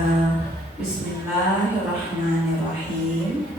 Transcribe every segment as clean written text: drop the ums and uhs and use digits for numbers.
Bismillahirrahmanirrahim.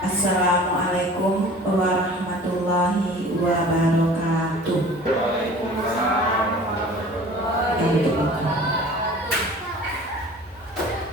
Assalamualaikum warahmatullahi wabarakatuh.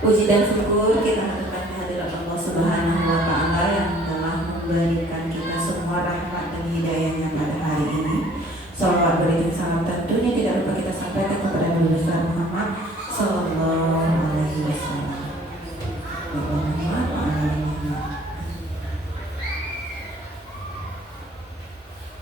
Puji dan syukur kita haturkan kehadirat Allah Subhanahu wa Ta'ala yang telah memberikan kita semua rahmat dan hidayahnya pada hari ini. Salawat berikan salam tentunya tidak lupa kita sampaikan kepada Nabi besar Muhammad Sallallahu Alaihi Wasallam.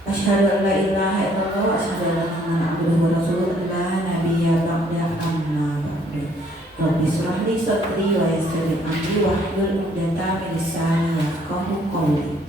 Asyhadu an la ilaha illallah wa asyhadu anna Muhammadan abduhu wa rasuluh la nabiyya ba'da amma ba'du. Rabbi shrah li sadri wa yassir li amri wahlul 'uqdatam min lisani yafqahu qawli.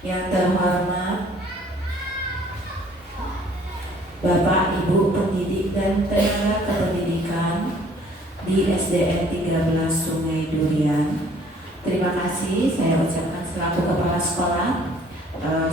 Yang terhormat Bapak, Ibu pendidik dan tenaga kependidikan di SDN 13 Sungai Durian, terima kasih saya ucapkan selaku kepala sekolah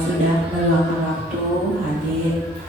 sudah meluangkan waktu hadir,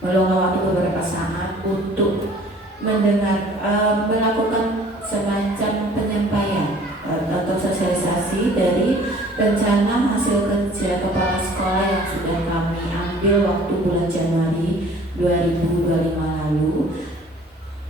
meluangkan waktu beberapa saat untuk mendengar melakukan semacam penyampaian atau sosialisasi dari rencana hasil kerja kepala sekolah yang sudah kami ambil waktu bulan Januari 2025 lalu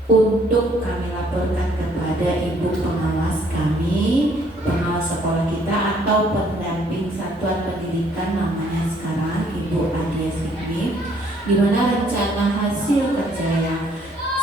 untuk kami laporkan kepada ibu pengawas kami, pengawas sekolah kita atau pendamping satuan pendidikan namanya sekarang Ibu Adia Sydney, di mana rencana hasil kerja yang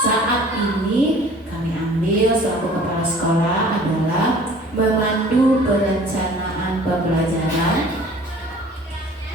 saat ini kami ambil selaku kepala sekolah adalah memandu perencanaan pembelajaran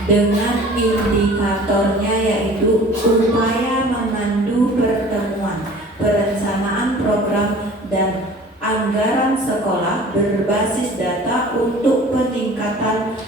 dengan indikatornya yaitu upaya memandu pertemuan perencanaan program dan anggaran sekolah berbasis data untuk peningkatan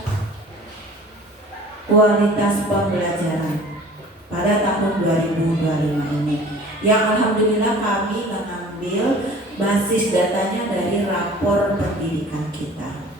kualitas pembelajaran pada tahun 2025 ini, yang alhamdulillah kami mengambil basis datanya dari rapor pendidikan kita.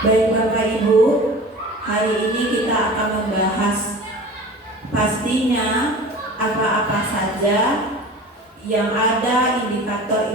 Baik Bapak Ibu, hari ini kita akan membahas pastinya apa-apa saja yang ada indikator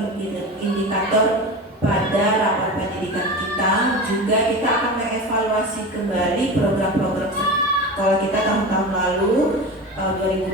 pada rapor pendidikan kita. Juga kita akan mengevaluasi kembali program-program sekolah kita tahun-tahun lalu 2024,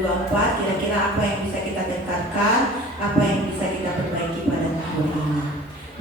kira-kira apa yang bisa kita tingkatkan, apa yang bisa kita perbaiki pada tahun ini.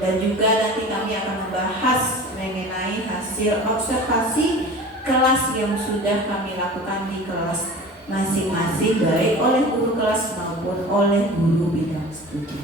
Dan juga nanti kami akan membahas mengenai hasil observasi kelas yang sudah kami lakukan di kelas masing-masing, baik oleh guru kelas maupun oleh guru bidang studi.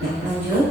Baik, lanjut.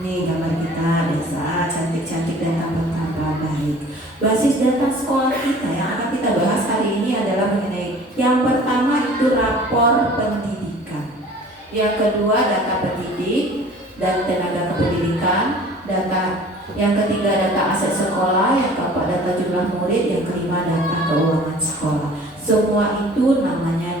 Nih gambar kita biasa cantik-cantik dan tampak-tampak baik. Basis data sekolah kita yang akan kita bahas hari ini adalah mengenai yang pertama itu rapor pendidikan, yang kedua data pendidik dan tenaga kependidikan, data yang ketiga data aset sekolah, yang keempat data jumlah murid, yang kelima data keuangan sekolah. Semua itu namanya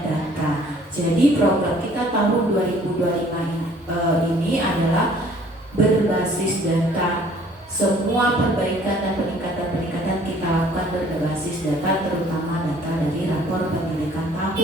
data. Jadi program kita tahun 2025 ini adalah berbasis data. Semua perbaikan dan peningkatan kita lakukan berbasis data, terutama data dari rapor pendidikan tahun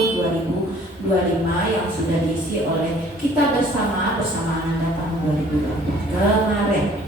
2025 yang sudah diisi oleh kita bersama Anda tahun 2024 kemarin.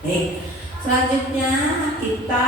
Baik, selanjutnya kita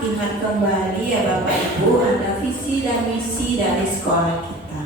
ingat kembali ya Bapak Ibu, ada visi dan misi dari sekolah kita.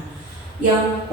Yang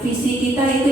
visi kita itu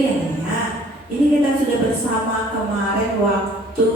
ini kita sudah bersama kemarin waktu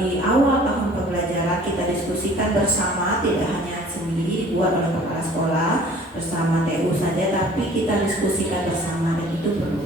di awal tahun pembelajaran kita diskusikan bersama, tidak hanya sendiri dibuat oleh kepala sekolah bersama TU saja, tapi kita diskusikan bersama, dan itu perlu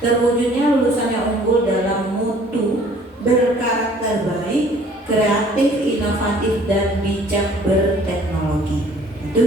terwujudnya lulusan yang unggul dalam mutu, berkarakter baik, kreatif, inovatif, dan bijak berteknologi. Itu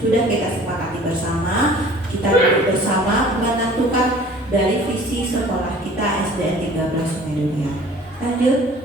sudah kita sepakati bersama. Kita duduk bersama menentukan dari visi sekolah kita SDN 13 Sungai Durian. Lanjut,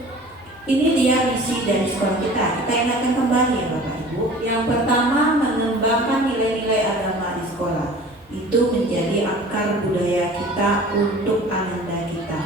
ini dia misi dari sekolah kita. Kita ingatkan kembali ya Bapak Ibu. Yang pertama, mengembangkan nilai-nilai agama di sekolah. Itu menjadi akar budaya kita untuk ananda kita.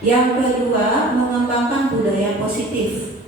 Yang kedua, mengembangkan budaya positif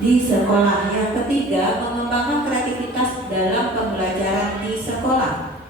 di sekolah. Yang ketiga, mengembangkan kreativitas dalam pembelajaran di sekolah.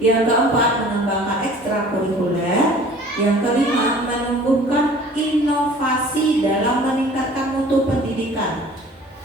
Yang keempat, mengembangkan ekstrakurikuler. Yang kelima, menumbuhkan inovasi dalam meningkatkan mutu pendidikan.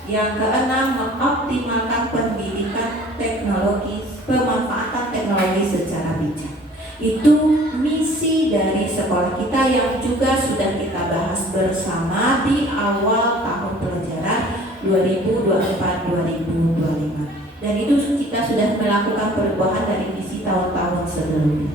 Yang keenam, mengoptimalkan pendidikan teknologi, pemanfaatan teknologi secara bijak. Itu misi dari sekolah kita yang juga sudah kita bahas bersama di awal tahun pelajaran 2024-2025. Dan itu kita sudah melakukan perubahan dari misi tahun-tahun sebelumnya.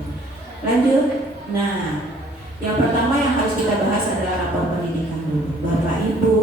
Lanjut. Nah, yang pertama yang harus kita bahas adalah rapor pendidikan dulu. Bapak Ibu,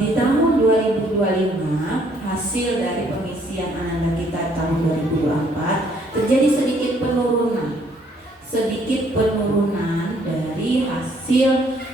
di tahun 2025 hasil dari pengisian anak-anak kita tahun 2024 terjadi sedikit penurunan dari hasil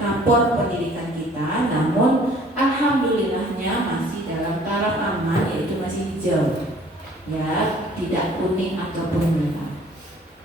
rapor pendidikan kita, namun alhamdulillahnya masih dalam taraf aman, yaitu masih hijau, ya, tidak kuning ataupun merah.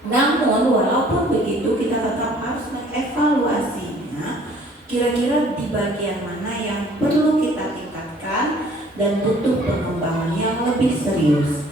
Namun walaupun begitu kita tetap harus mengevaluasinya, kira-kira di bagian mana yang perlu kita tingkatkan dan butuh pengembangan yang lebih serius.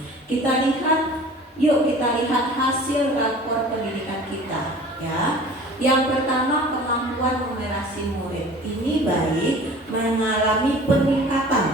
Yuk kita lihat hasil rapor pendidikan kita, ya. Yang pertama, kemampuan numerasi murid ini baik, mengalami peningkatan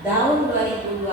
tahun 2024.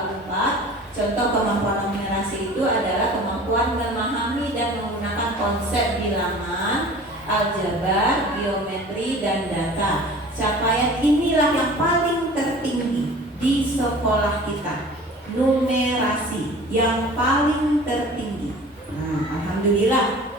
Contoh kemampuan numerasi itu adalah kemampuan memahami dan menggunakan konsep bilangan, aljabar, geometri, dan data. Capaian inilah yang paling tertinggi di sekolah kita. Numerasi yang paling tertinggi. Nah, alhamdulillah.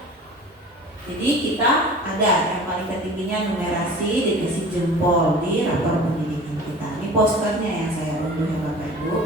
Jadi kita ada yang paling tertingginya numerasi, dikasih jempol di rapor pendidikan kita. Ini posternya yang saya unduh ya Bapak Ibu.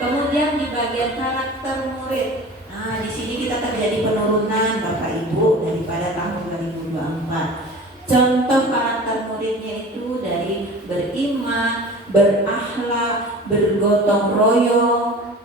Kemudian di bagian karakter murid. Nah, di sini kita terjadi penurunan Bapak Ibu daripada tahun 2024. Contoh karakter muridnya itu dari beriman, berakhlak, bergotong royong,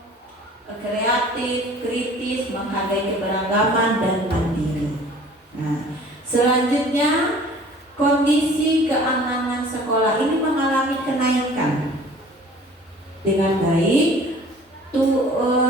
kreatif, kritis, menghargai keberagaman, dan mandiri. Nah, selanjutnya kondisi keamanan sekolah ini mengalami kenaikan dengan baik.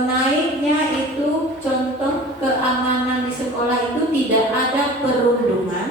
Naiknya itu contoh keamanan di sekolah itu tidak ada perundungan,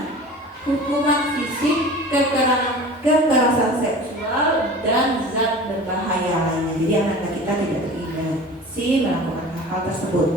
hukuman fisik, kekerasan seksual, dan zat berbahaya lainnya. Jadi anak-anak kita tidak terindikasi melakukan hal tersebut.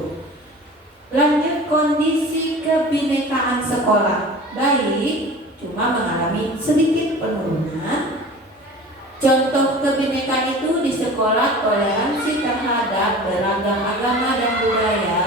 Lanjut, kondisi kebinekaan sekolah baik, cuma mengalami sedikit penurunan. Contoh kebinekaan itu di sekolah toleransi terhadap beragam agama dan budaya,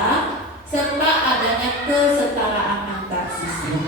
serta adanya kesetaraan antar siswa.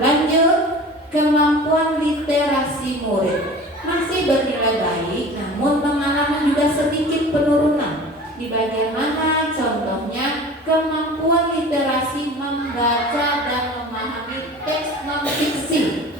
Lanjut, kemampuan literasi murid masih bernilai baik, namun mengalami juga sedikit penurunan. Di bagian mana? Contohnya kemampuan literasi membaca dan memahami teks non-fiksi,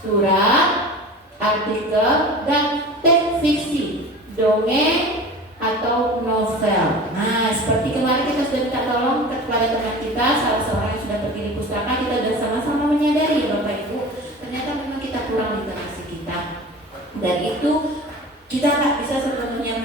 surat, artikel, dan teks fiksi, dongeng atau novel. Nah, seperti kemarin kita sudah minta tolong kepada teman kita, salah seorang yang sudah pergi di pustaka, kita sudah sama-sama menyadari ya Bapak Ibu, ternyata memang kita kurang literasi kita. Dan itu kita tak bisa sepenuhnya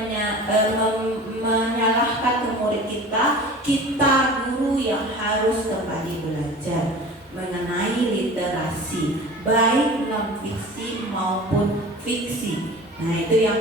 menyalahkan ke murid kita guru yang harus kembali belajar mengenai literasi, baik non-fiksi maupun fiksi. Nah, itu yang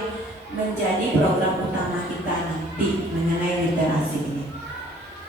menjadi program utama kita nanti mengenai literasi ini.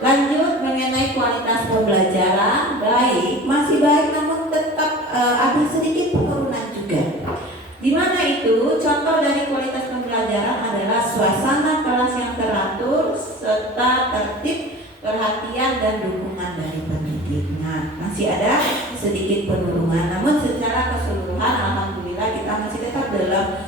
Lanjut, mengenai kualitas pembelajaran baik, masih baik, namun tetap ada sedikit penurunan juga. Di mana itu? Contoh dari kualitas pembelajaran adalah suasana kelas yang teratur serta tertib, perhatian, dan dukungan dari pendidik. Nah, masih ada sedikit penurunan, namun secara keseluruhan alhamdulillah kita masih tetap dalam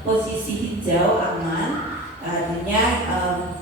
posisi hijau, aman. Artinya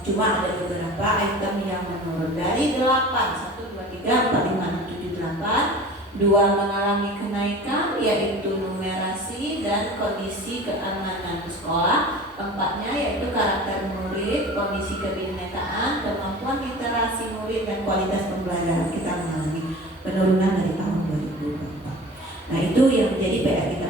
cuma ada beberapa item yang menurun dari 8, 1, 2, 3, 4, 5, 6, 7, 8. 2 mengalami kenaikan, yaitu numerasi dan kondisi keamanan sekolah. 4-nya yaitu karakter murid, kondisi kebinekaan, kemampuan literasi murid, dan kualitas pembelajaran kita mengalami penurunan dari tahun 2024. Nah, itu yang menjadi PR kita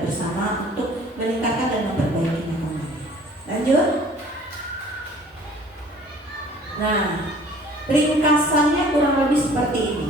bersama untuk meningkatkan dan memperbaikinya kembali. Lanjut. Nah, ringkasannya kurang lebih seperti ini.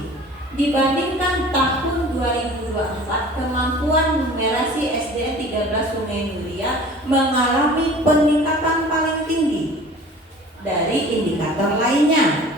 Dibandingkan tahun 2024, kemampuan numerasi SDN 13 Sungai Mulia mengalami peningkatan paling tinggi dari indikator lainnya.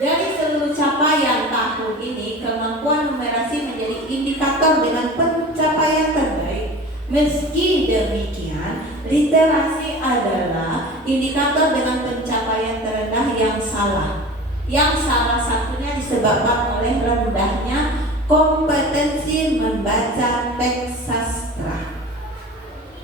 Dari seluruh capaian tahun ini, kemampuan numerasi menjadi indikator dengan pencapaian terbaik. Meski demikian, literasi adalah indikator dengan pencapaian terendah yang salah. Yang salah satunya disebabkan oleh rendahnya kompetensi membaca teks sastra.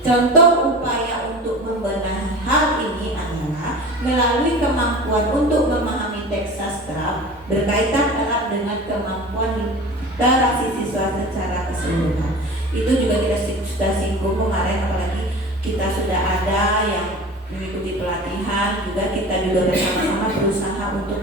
Contoh upaya untuk membenahi hal ini adalah melalui kemampuan untuk memahami teks sastra berkaitan erat dengan kemampuan literasi siswa secara keseluruhan. Itu juga kita sudah singgung kemarin, apalagi kita sudah ada yang mengikuti pelatihan, juga kita juga bersama-sama berusaha untuk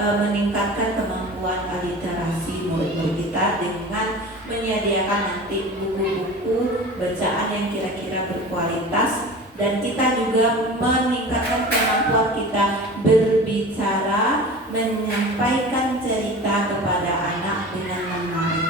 meningkatkan kemampuan literasi murid-murid kita dengan menyediakan nanti buku-buku bacaan yang kira-kira berkualitas, dan kita juga meningkatkan kemampuan kita berbicara, menyampaikan cerita kepada anak dengan menarik.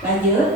Lanjut.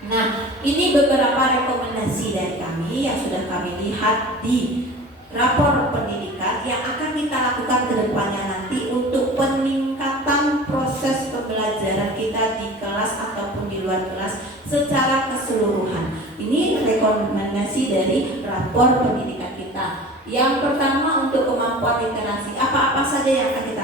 Nah, ini beberapa rekomendasi dari kami yang sudah kami lihat di rapor pendidikan yang akan kita lakukan ke depannya nanti untuk peningkatan proses pembelajaran kita di kelas ataupun di luar kelas secara keseluruhan. Ini rekomendasi dari rapor pendidikan kita. Yang pertama, untuk kemampuan literasi, apa-apa saja yang akan kita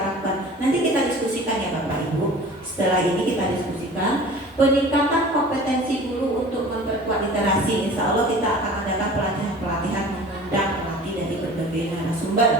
lakukan. Nanti kita diskusikan ya Bapak Ibu. Setelah ini kita diskusikan peningkatan kompetensi guru untuk memperkuat literasi. Insya Allah kita akan adakan pelatihan-pelatihan mengundang pelatih dari berbagai narasumber.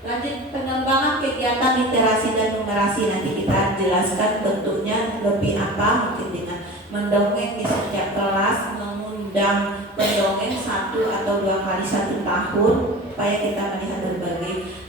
Lanjut, pengembangan kegiatan literasi dan numerasi, nanti kita jelaskan bentuknya lebih apa, mungkin dengan mendongeng di setiap kelas, mengundang pendongeng 1 atau 2 kali 1 tahun, supaya kita melihat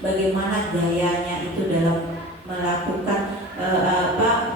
bagaimana gayanya itu dalam melakukan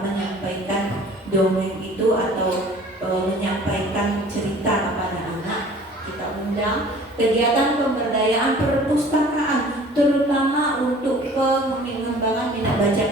menyampaikan dongeng itu atau menyampaikan cerita kepada anak. Kita undang kegiatan pemberdayaan perpustakaan, terutama untuk pengembangan minat baca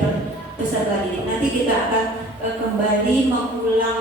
peserta didik. Nanti kita akan kembali mengulang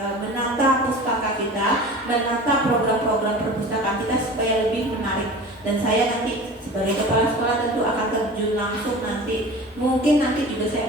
menata pustaka kita, menata program-program perpustakaan kita supaya lebih menarik. Dan saya nanti sebagai kepala sekolah tentu akan terjun langsung nanti. Mungkin nanti juga saya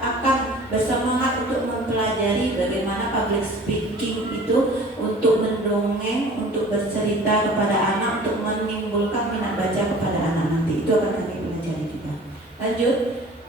akan bersemangat untuk mempelajari bagaimana public speaking itu, untuk mendongeng, untuk bercerita kepada anak, untuk menimbulkan minat baca kepada anak nanti. Itu akan kami pelajari juga. Lanjut,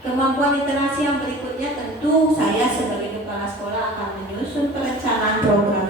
kemampuan literasi yang berikutnya, tentu saya sebagai kepala sekolah akan menyusun perencanaan program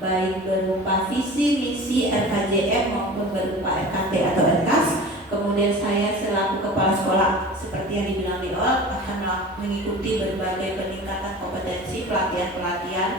baik berupa visi, misi, RKJM maupun berupa RKT atau RKAS. Kemudian saya selaku kepala sekolah seperti yang dibilang di awal akan mengikuti berbagai peningkatan kompetensi, pelatihan-pelatihan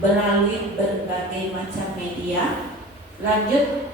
melalui berbagai macam media. Lanjut,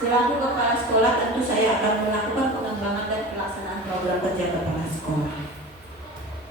selaku kepala sekolah tentu saya akan melakukan pengembangan dan pelaksanaan program kerja kepala sekolah.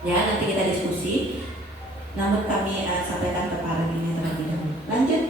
Ya, nanti kita diskusi. Namun kami sampaikan ke para ini terlebih dahulu. Lanjut,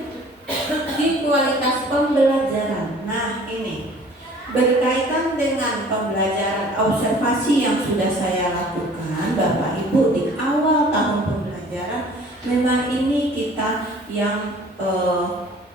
di kualitas pembelajaran. Nah, ini berkaitan dengan pembelajaran observasi yang sudah saya lakukan, Bapak Ibu, di awal tahun pembelajaran. Memang ini kita yang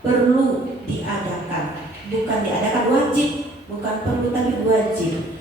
perlu diadakan, wajib, bukan perlu tapi wajib.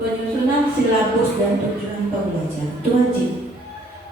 Penyusunan silabus dan tujuan pembelajaran itu wajib.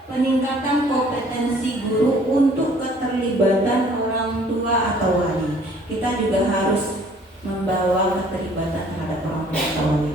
Peningkatan kompetensi guru untuk keterlibatan orang tua atau wali. Kita juga harus membawa keterlibatan terhadap orang tua atau wali.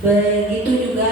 Begitu juga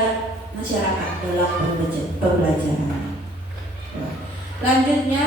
masyarakat dalam pembelajaran. Lanjutnya,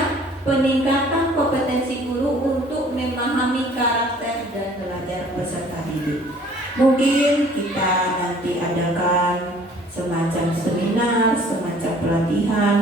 peningkatan kompetensi guru untuk memahami karakter dan belajar peserta didik. Mungkin kita nanti adakan semacam seminar, semacam pelatihan,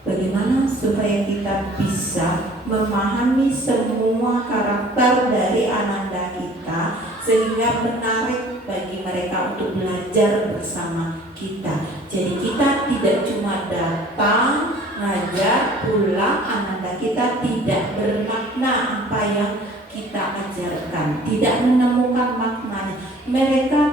bagaimana supaya kita bisa memahami semua karakter dari ananda kita, sehingga menarik bagi mereka untuk belajar bersama kita. Jadi kita tidak cuma datang, ngajar, pulang, ananda kita tidak bermakna apa yang kita ajarkan, tidak menemukan maknanya. Mereka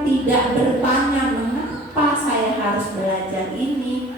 tidak tidak bertanya mengapa saya harus belajar ini.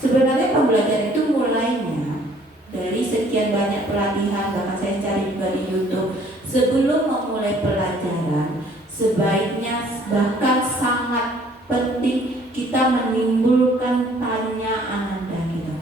Sebenarnya pembelajaran itu mulainya dari sekian banyak pelatihan, bahkan saya cari juga di YouTube. Sebelum memulai pelajaran, sebaiknya bahkan sangat penting kita menimbulkan tanya ananda kita.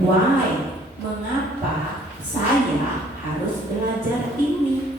Why? Mengapa saya harus belajar ini?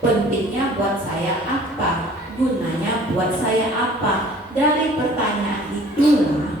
Pentingnya buat saya apa? Gunanya buat saya apa? Dari pertanyaan itulah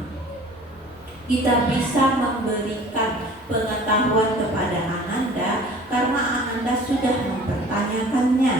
kita bisa memberikan pengetahuan kepada Ananda, karena Ananda sudah mempertanyakannya.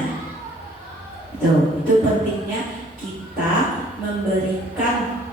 Itu pentingnya kita memberikan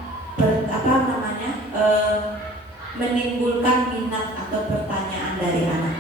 menimbulkan minat atau pertanyaan dari anak.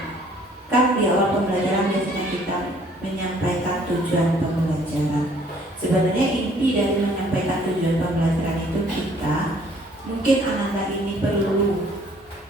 Kan di awal pembelajaran biasanya kita menyampaikan tujuan pembelajaran. Sebenarnya inti dari menyampaikan tujuan pembelajaran itu kita, mungkin anak-anak ini perlu,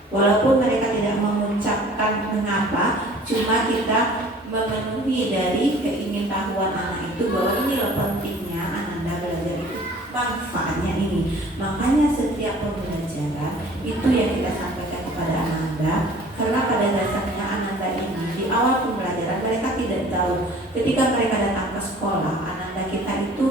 walaupun mereka tidak mengucapkan mengapa, cuma kita memenuhi dari keingintahuan anak itu bahwa ini loh pentingnya Ananda belajar itu, manfaatnya ini. Makanya setiap pembelajaran itu yang kita sampaikan kepada Ananda, karena pada dasarnya Ananda ini di awal pembelajaran mereka tidak tahu. Ketika mereka datang ke sekolah, Ananda kita itu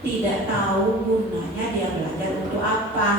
tidak tahu gunanya dia belajar untuk apa.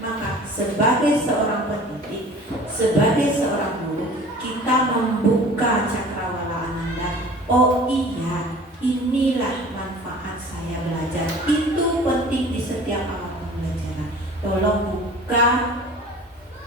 Maka sebagai seorang pendidik, sebagai seorang guru, kita membuka cakrawala Ananda. Oh iya, inilah manfaat saya belajar. Itu penting di setiap awal pembelajaran. Tolong buka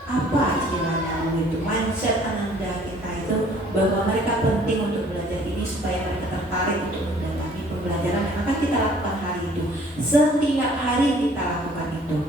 apa istilahnya itu mindset Ananda kita itu, bahwa mereka penting untuk belajar ini supaya mereka tertarik untuk mendalami pembelajaran yang akan kita lakukan hari itu. Setiap hari kita lakukan itu.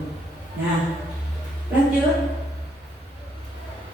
Nah, lanjut.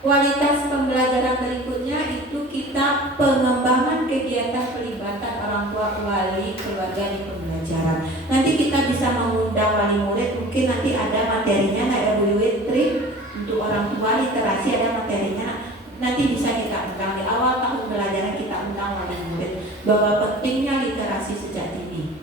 Kualitas pembelajaran berikutnya itu kita pengembangan kegiatan pelibatan orang tua, wali, keluarga di pembelajaran. Nanti kita bisa mengundang wali murid, mungkin nanti ada materinya, ada Bu Witri untuk orang tua literasi, ada materinya. Nanti bisa kita undang di awal tahun pembelajaran, kita undang wali murid bahwa pentingnya literasi sejak dini,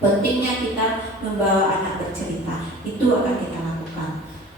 pentingnya kita membawa anak bercerita. Itu akan kita lakukan.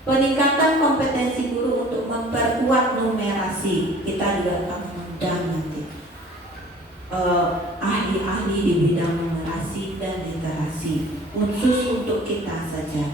Peningkatan kompetensi guru untuk memperkuat numerasi, kita juga akan mengundang nanti ahli-ahli di bidang numerasi dan literasi, khusus untuk kita saja.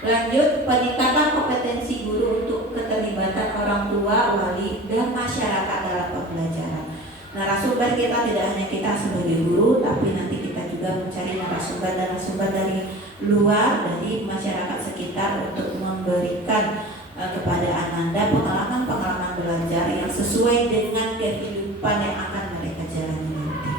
Lanjut, peningkatan kompetensi guru untuk keterlibatan orang tua, wali, dan masyarakat dalam pembelajaran. Narasumber kita tidak hanya kita sebagai guru, tapi nanti kita juga mencari narasumber dari luar, dari masyarakat sekitar, untuk memberikan kepada Ananda pengalaman-pengalaman belajar yang sesuai dengan kehidupan yang akan mereka jalani nanti.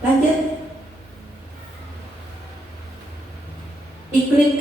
Lanjut. Iklim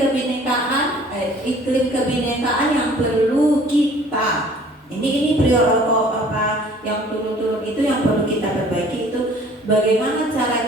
kebinekaan yang perlu kita. Ini yang turun-turun itu yang perlu kita perbaiki, itu bagaimana cara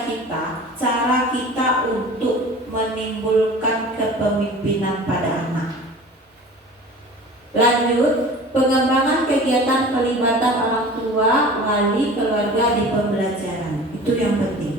kita untuk menimbulkan kepemimpinan pada anak. Lanjut, pengembangan kegiatan pelibatan orang tua, wali, keluarga di pembelajaran. Itu yang penting.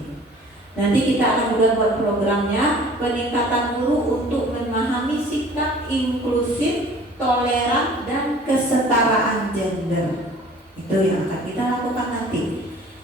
Nanti kita akan juga buat programnya, peningkatan guru untuk memahami sikap inklusif, toleran, dan kesetaraan gender. Itu yang akan kita lakukan nanti.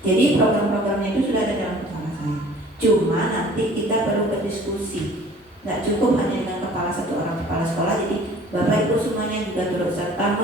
Jadi program-programnya itu sudah ada dalam kepala saya. Cuma nanti kita perlu berdiskusi. Tidak cukup hanya dengan satu orang kepala sekolah. Jadi Bapak Ibu semuanya juga turut serta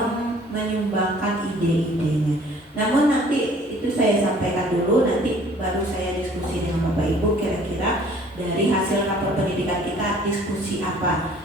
menyumbangkan ide-idenya. Namun nanti itu saya sampaikan dulu, nanti baru saya diskusi dengan Bapak Ibu kira-kira dari hasil rapor pendidikan kita diskusi apa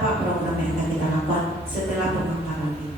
program yang akan kita lakukan setelah pemekaran ini.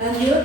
Lanjut.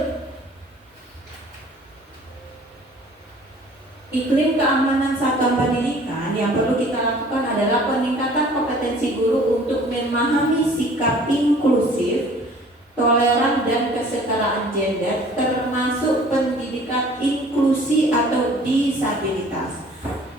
Iklim keamanan satuan pendidikan yang perlu kita lakukan adalah peningkatan kompetensi guru untuk memahami sikap inklusif, toleran, dan kesetaraan gender, termasuk pendidikan inklusi atau disabilitas.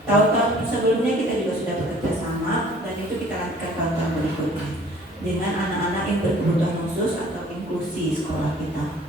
Tahun-tahun sebelumnya kita juga sudah bekerja sama, dan itu kita lakukan tahun-tahun berikutnya dengan anak-anak yang berkebutuhan khusus atau inklusi sekolah kita.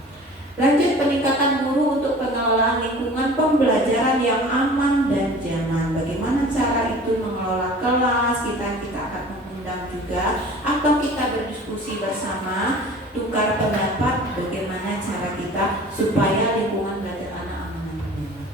Lanjut, peningkatan guru untuk pengelolaan lingkungan pembelajaran yang aman dan nyaman. Bagaimana cara itu mengelola kelas? Kita akan mengundang juga atau kita berdiskusi bersama, tukar pendapat bagaimana cara kita supaya lingkungan belajar anak aman dan nyaman.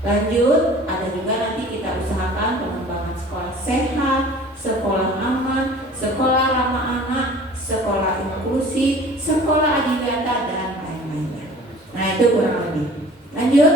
Lanjut, ada juga nanti kita usahakan pengembangan sekolah sehat, sekolah aman, sekolah ramah anak, sekolah inklusi, sekolah adiwiyata, dan lain-lainnya. Nah, itu kurang lebih. Lanjut.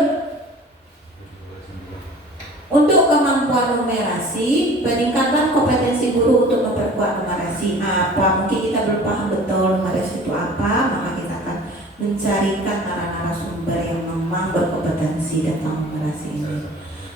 Untuk kemampuan numerasi, peningkatan kompetensi guru untuk memperkuat numerasi. Apa? Mungkin kita belum paham betul numerasi itu apa, maka kita akan mencarikan narasumber yang memang berkompetensi tentang numerasi ini.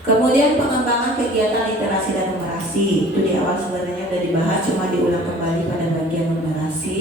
Kemudian pengembangan kegiatan literasi dan numerasi. Itu di awal sebenarnya sudah dibahas, cuma diulang kembali pada bagian numerasi.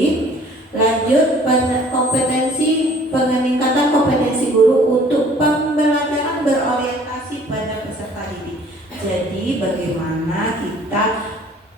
Lanjut, peningkatan kompetensi guru untuk pembelajaran berorientasi pada peserta didik. Jadi bagaimana kita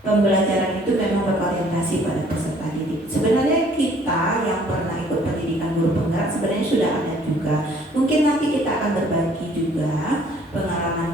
pembelajaran itu memang berorientasi pada peserta didik. Sebenarnya kita yang pernah ikut pendidikan guru penggerak sebenarnya sudah ada juga. Mungkin nanti kita akan berbagi juga pengalaman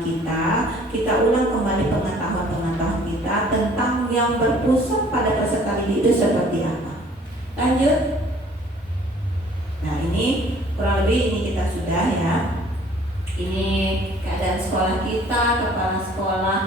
kita ulang kembali pengetahuan kita tentang yang berpusat pada peserta didik itu seperti apa. Lanjut. Nah, ini kurang lebih ini kita sudah ya. Ini keadaan sekolah kita, kepala sekolah,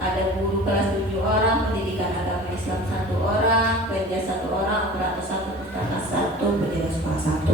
ada guru kelas 7 orang, pendidikan agama Islam 1 orang, penja 1 orang, operator 1, pustaka 1, penjaga sekolah 1.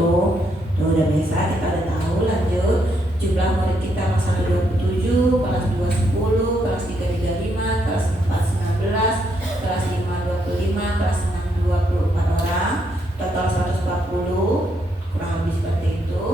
Itu udah biasa, kita udah tahu. Lanjut. Jumlah murid kita kelas 1 27, kelas 2 10, kelas 3 35, kelas 4 19, kelas 5 25, kelas 6 24 orang, total 140, kurang lebih seperti itu.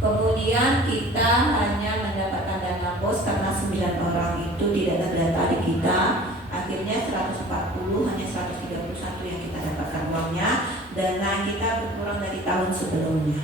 Kemudian kita hanya mendapatkan dana bos karena 9 orang itu tidak terdata di kita. Akhirnya 140, hanya 131 yang kita dapatkan uangnya. Dana kita berkurang dari tahun sebelumnya.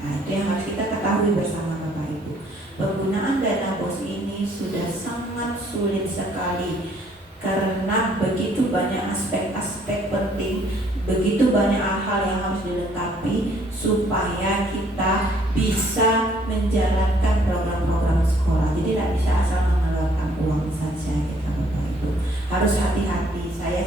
Nah, itu yang harus kita ketahui bersama Bapak Ibu. Penggunaan dana bos ini sudah sangat sulit sekali karena begitu banyak aspek-aspek penting, begitu banyak hal yang harus dilengkapi supaya kita bisa menjalankan program-program sekolah. Jadi tidak bisa asal mengeluarkan uang saja kita Bapak Ibu. Harus hati-hati. Saya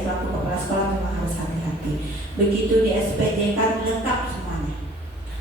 selaku kepala sekolah memang harus hati-hati. Begitu di SPJ kan lengkap semuanya.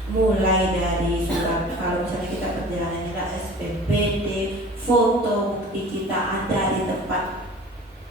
Mulai dari surat, kalau misalnya kita perjalanan SPPD, foto bukti kita ada di tempat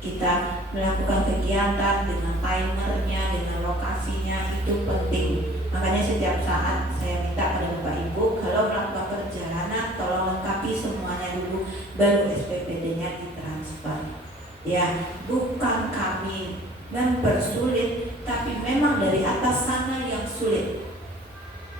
kita melakukan kegiatan dengan timernya, dengan lokasinya, itu penting. Makanya setiap saat saya minta pada Bapak Ibu kalau melakukan perjalanan tolong lengkapi semuanya dulu, baru SPPD-nya ditransfer. Ya, bukan kami mempersulit, tapi memang dari atas sana yang sulit.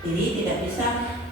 Jadi tidak bisa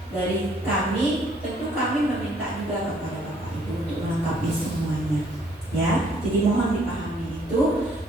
dari kami, tentu kami meminta juga kepada Bapak Ibu untuk melengkapi semuanya. Ya, jadi mohon dipahami itu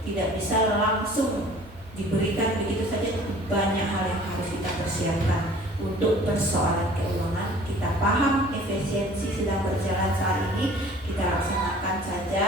tidak bisa langsung diberikan begitu saja. Banyak hal yang harus kita persiapkan untuk persoalan keuangan. Kita paham efisiensi sedang berjalan saat ini, kita laksanakan saja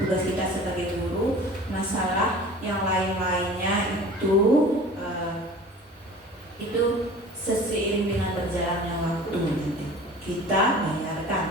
tugas kita sebagai guru. Masalah yang lain-lainnya itu seiring dengan berjalannya waktu nanti kita bayarkan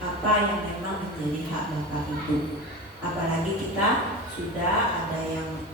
apa yang memang menjadi hak Bapak Ibu. Apalagi kita sudah ada yang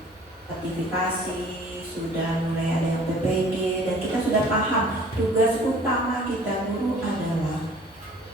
sertifikasi, sudah mulai ada yang PPG, dan kita sudah paham tugas utama kita guru adalah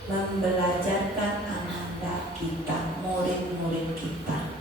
membelajarkan anak kita, murid-murid kita.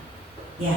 Ya,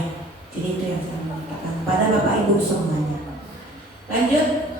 jadi itu yang saya mau katakan pada Bapak Ibu semuanya. Lanjut.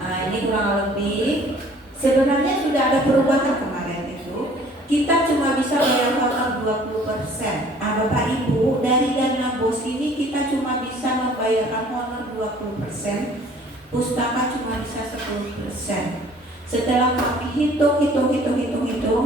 Nah, ini kurang lebih sebenarnya sudah ada perubahan kemarin itu. Kita cuma bisa bayar honor 20%. Bapak Ibu, dari dana bos ini kita cuma bisa membayarkan honor 20%. Pustaka cuma bisa 10%. Setelah kami hitung,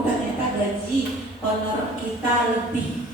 ternyata gaji honor kita lebih.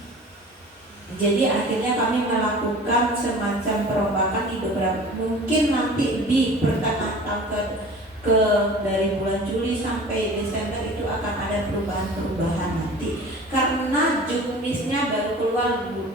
Jadi akhirnya kami melakukan semacam perombakan di beberapa, mungkin nanti di pertengahan tahun dari bulan Juli sampai Desember itu akan ada perubahan nanti karena juknisnya baru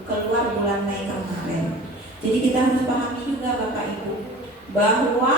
keluar bulan Mei kemarin. Jadi kita harus pahami juga Bapak Ibu bahwa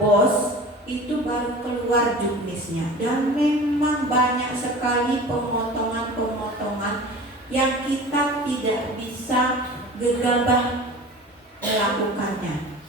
bos itu baru keluar juknisnya, dan memang banyak sekali pemotongan-pemotongan yang kita tidak bisa gegabah melakukannya.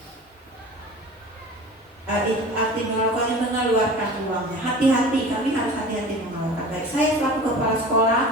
Arti melakukannya mengeluarkan uangnya. Hati-hati, kami harus hati-hati mengeluarkan. Baik saya selaku kepala sekolah,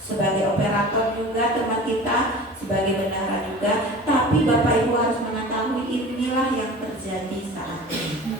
sebagai operator juga teman kita, sebagai bendahara juga. Tapi Bapak Ibu harus mengetahui inilah yang terjadi saat ini.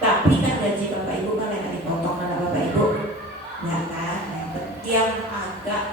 Tapi kan gaji Bapak Ibu kan yang dipotong oleh Bapak Ibu, ya kan? Yang agak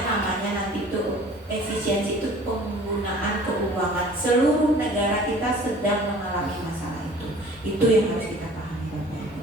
namanya nanti itu efisiensi itu penggunaan keuangan. Seluruh negara kita sedang mengalami masalah itu. Itu yang harus kita pahami Bapak Ibu.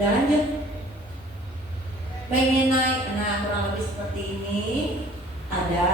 Dan lanjut. Pengen naik, nah kurang lebih seperti ini. Ada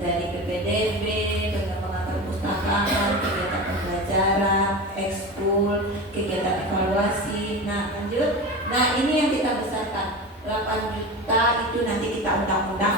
dari PPDB, pengembangan perpustakaan, kegiatan pembelajaran, ekskul, kegiatan evaluasi. Nah lanjut. Nah ini yang kita besarkan 8 juta itu nanti kita undang-undang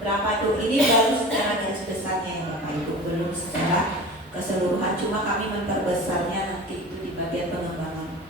berapa itu. Ini baru secara garis besarnya ya Bapak Ibu, belum secara keseluruhan. Cuma kami memperbesarnya nanti itu di bagian pengembangan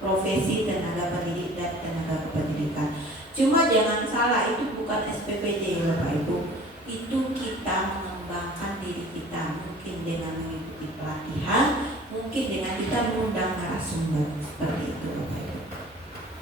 profesi tenaga pendidik dan tenaga kependidikan. Cuma jangan salah, itu bukan SPPD ya Bapak Ibu. Itu kita mengembangkan diri kita, mungkin dengan mengikuti pelatihan, mungkin dengan kita mengundang narasumber, seperti itu Bapak Ibu.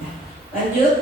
Nah, lanjut.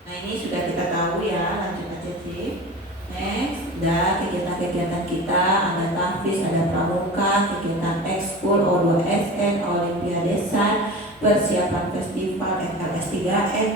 Nah ini sudah kita tahu ya, lanjut aja sih. Next, ada kegiatan-kegiatan kita, ada tahfiz, ada pramuka, kegiatan ekskul, O2SN, Olimpiade Desain, persiapan festival FLS 3N.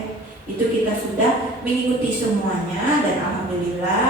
Itu kita sudah mengikuti semuanya dan alhamdulillah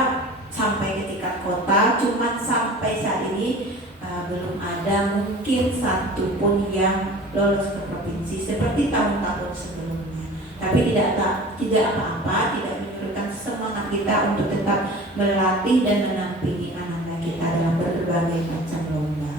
sampai ke tingkat kota. Cuma sampai saat ini belum ada mungkin satu pun yang lolos ke provinsi seperti tahun-tahun sebelumnya. Tapi tidak apa-apa, tidak menyurutkan semangat kita untuk tetap melatih dan menampingi anak-anak kita dalam berbagai macam lomba.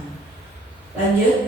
Lanjut.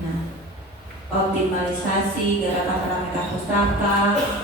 Nah, optimalisasi gerakan pramuka pustaka.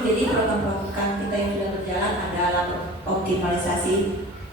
Jadi program-program kita yang sudah berjalan adalah optimalisasi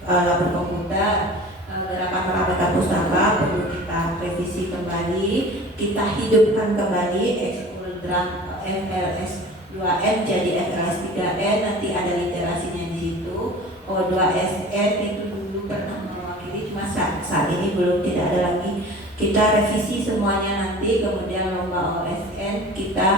labor komputer, gerakan pramuka pustaka perlu kita revisi kembali, kita hidupkan kembali ekskul drum FLS 2N jadi FLS 3N, nanti ada literasinya di situ. O2SN itu dulu pernah mewakili, cuma saat ini belum, tidak ada lagi. Kita revisi semuanya nanti, kemudian lomba OSN kita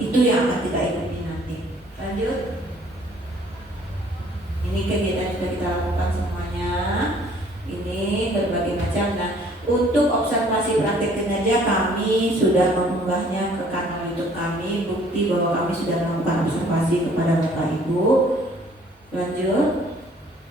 itu yang akan kita ikuti nanti. Lanjut. Ini kegiatan sudah kita lakukan semuanya. Ini berbagai macam. Nah, untuk observasi praktik kinerja kami sudah mengunggahnya ke kanal YouTube kami, bukti bahwa kami sudah melakukan observasi kepada Bapak Ibu. Lanjut.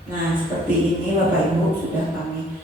Nah, seperti ini Bapak Ibu sudah kami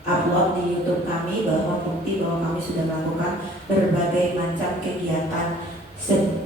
upload di YouTube kami, bahwa bukti bahwa kami sudah melakukan berbagai macam kegiatan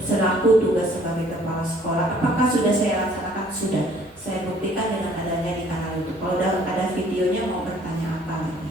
selaku tugas sebagai kepala sekolah. Apakah sudah saya laksanakan? Sudah. Saya buktikan dengan adanya di kanal YouTube. Kalau udah ada videonya mau bertanya apa lagi?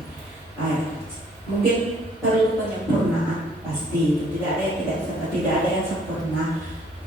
Mungkin perlu penyempurnaan, pasti tidak ada yang sempurna.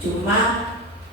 Cuma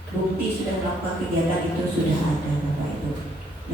bukti sudah melakukan kegiatan itu sudah ada Bapak Ibu.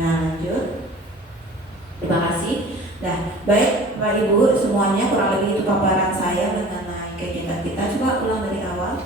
Nah lanjut. Terima kasih. Nah, baik Bapak Ibu semuanya, kurang lebih itu paparan saya mengenai kegiatan kita. Coba ulang dari awal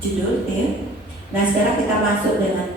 judul ya. Nah, sekarang kita masuk dengan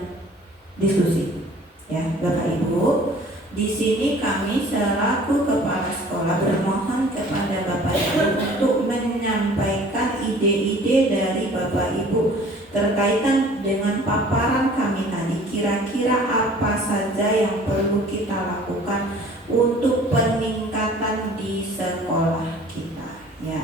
diskusi. Ya, Bapak Ibu, di sini kami selaku kepala sekolah bermohon kepada Bapak Ibu untuk menyampaikan ide-ide dari Bapak Ibu terkaitan dengan paparan kami tadi. Kira-kira apa saja yang perlu kita lakukan untuk peningkatan di sekolah kita. Ya,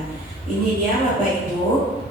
ini dia Bapak Ibu.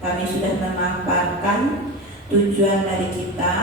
Kami sudah memaparkan tujuan dari kita.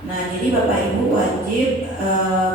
Nah, jadi Bapak Ibu wajib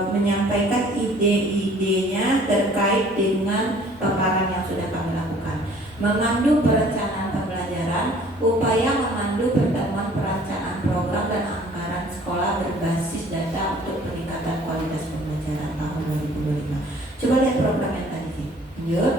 menyampaikan ide-idenya terkait dengan paparan yang sudah kami lakukan. Memandu perencanaan pembelajaran, upaya memandu pertemuan perencanaan program dan anggaran sekolah berbasis data untuk peningkatan kualitas pembelajaran tahun 2025. Coba lihat program yang tadi. Lanjut.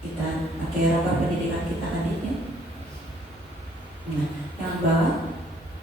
Kita pakai program pendidikan kita tadi ya. Nah, yang bawah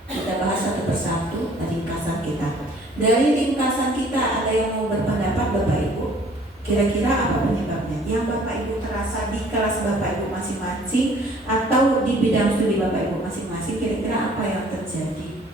kita bahas satu persatu ringkasan kita. Dari ringkasan kita ada yang mau berpendapat Bapak Ibu? Kira-kira apa penyebabnya? Yang Bapak Ibu terasa di kelas Bapak Ibu masing-masing atau di bidang studi Bapak Ibu masing-masing, kira-kira apa yang terjadi?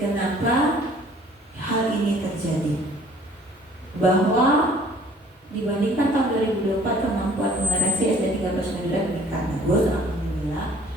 Kenapa hal ini terjadi? Bahwa dibandingkan tahun 2024 kemampuan mengerasi SD 13 negara meningkat bagus, alhamdulillah,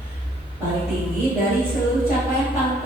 paling tinggi dari seluruh capaian tahun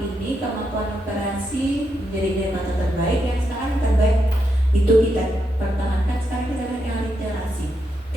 ini. Kemampuan operasi menjadi indikator terbaik, yang sekarang terbaik itu kita pertahankan. Sekarang kita lihat yang literasi.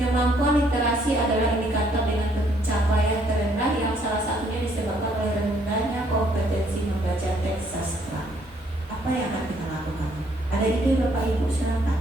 Kemampuan literasi adalah indikator dengan pencapaian terendah yang salah satunya disebabkan oleh rendahnya kompetensi membaca teks sastra. Apa yang akan kita lakukan? Ada ide Bapak Ibu, silakan.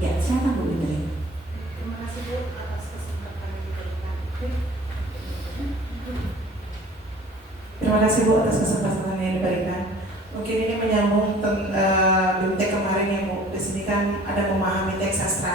Ya, silakan Bu Indri. Terima kasih Bu atas kesempatan yang diberikan. Terima kasih Bu atas kesempatan yang diberikan. Mungkin ini menyambung BMT kemarin ya Bu. Di sini kan ada memahami teks sastra.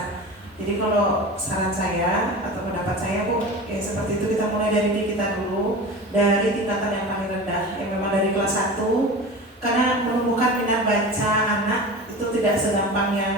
Jadi kalau saran saya atau pendapat saya Bu, ya seperti itu, kita mulai dari diri kita dulu, dari tingkatan yang paling rendah, yang memang dari kelas 1. Karena menumbuhkan minat baca anak itu tidak segampang yang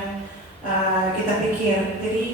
kita pikir. Jadi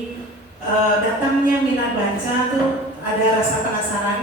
datangnya minat baca tuh ada rasa penasaran,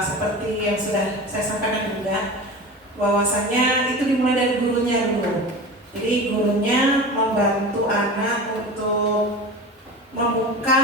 seperti yang sudah saya sampaikan juga, bahwasannya itu dimulai dari gurunya dulu. Jadi gurunya membantu anak untuk membuka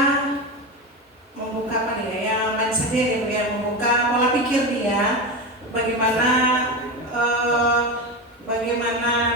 apa nih ya, yang mindset dia, yang membuka pola pikir dia, bagaimana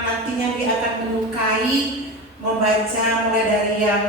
nantinya dia akan menyukai membaca, mulai dari yang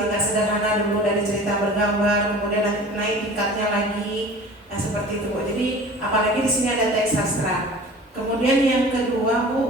tingkat sederhana dulu, dari cerita bergambar, kemudian nanti naik tingkatnya lagi, nah seperti itu Bu. Jadi apalagi di sini ada teks sastra. Kemudian yang kedua Bu,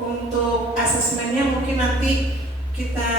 untuk asesmennya mungkin nanti kita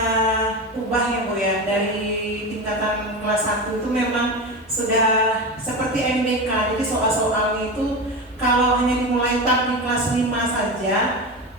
ubah ya Bu ya, dari tingkatan kelas 1 itu memang sudah seperti MBK. Jadi soal-soalnya itu kalau hanya dimulai tab di kelas 5 saja,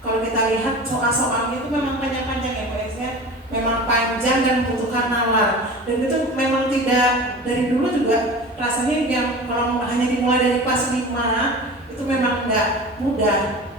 kalau kita lihat soal-soalnya itu memang panjang-panjang ya Bu ya, memang panjang dan membutuhkan nalar. Dan itu memang tidak, dari dulu juga rasanya yang kalau hanya dimulai dari kelas 5 itu memang nggak mudah.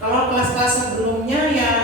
Kalau kelas-kelas sebelumnya ya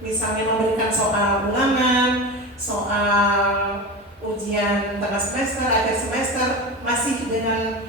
misalnya memberikan soal ulangan, soal ujian tengah semester, akhir semester, masih dengan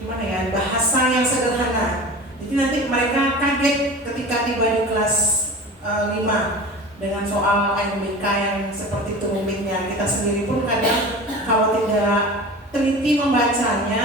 gimana ya, bahasa yang sederhana. Jadi nanti mereka kaget ketika tiba di kelas 5 dengan soal AMBK yang seperti itu rumitnya. Kita sendiri pun kadang kalau tidak teliti membacanya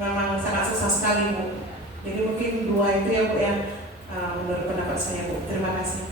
memang sangat susah sekali Bu. Jadi mungkin 2 itu ya Bu yang menurut pendapat saya Bu. Terima kasih.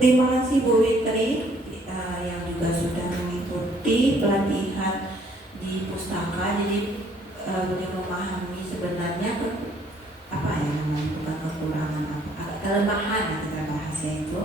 Terima kasih Bu Witri yang juga sudah mengikuti pelatihan di pustaka. Jadi beliau memahami sebenarnya apa ya namanya, bukan kekurangan, apa kelemahan kita bahas itu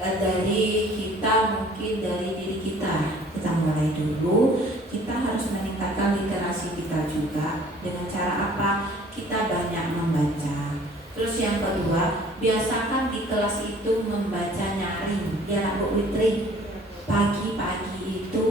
dari kita, mungkin dari diri kita. Kita mulai dulu, kita harus meningkatkan literasi kita juga. Dengan cara apa? Kita banyak membaca. Terus yang kedua, biasakan di kelas itu membaca nyaring. Ya Bu Witri, pagi-pagi itu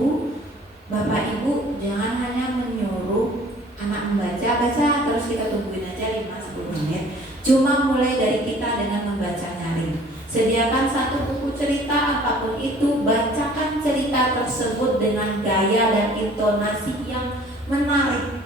Bapak Ibu jangan hanya menyuruh anak membaca, baca terus kita tungguin aja 5-10 menit. Cuma mulai dari kita dengan membaca nyaring. Sediakan satu buku cerita apapun itu, bacakan cerita tersebut dengan gaya dan intonasi yang menarik.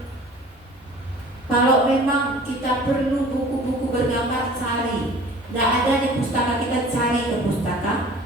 Kalau memang kita perlu buku-buku bergambar, cari. Tidak ada di pustaka kita, cari ke pustaka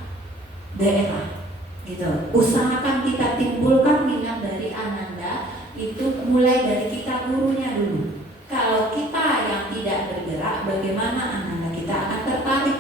daerah. Gitu. Usahakan kita timbulkan minat dari Ananda itu mulai dari kita gurunya dulu. Kalau kita yang tidak bergerak, bagaimana Ananda kita akan tertarik?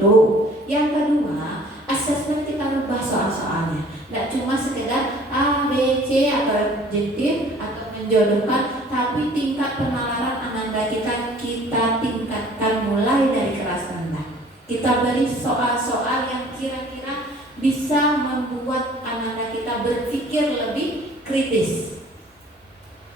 Tuh. Yang kedua, asesmen kita rubah soal-soalnya. Tidak cuma sekedar A, B, C atau objektif atau menjodohkan, tapi tingkat penalaran Ananda kita tingkatkan mulai dari kelas rendah. Kita beri soal-soal yang kira-kira bisa membuat Ananda kita berpikir lebih kritis.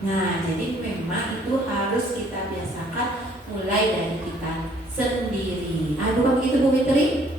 Nah, jadi memang itu harus kita biasakan mulai dari kita sendiri. Bukan begitu Bu Fitri?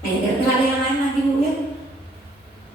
Kira-kira ada yang lain lagi Bu ya?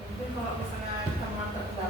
Mungkin kalau misalnya teman terdapat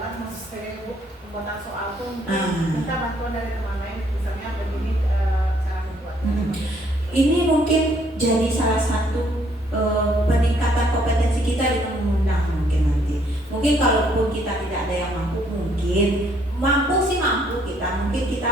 Mungkin kalaupun kita tidak ada yang mampu, mampu kita, mungkin kita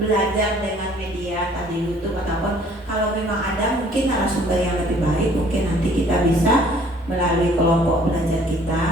belajar dengan media tadi YouTube ataupun kalau memang ada mungkin narasumber yang lebih baik, mungkin nanti kita bisa melalui kelompok belajar kita,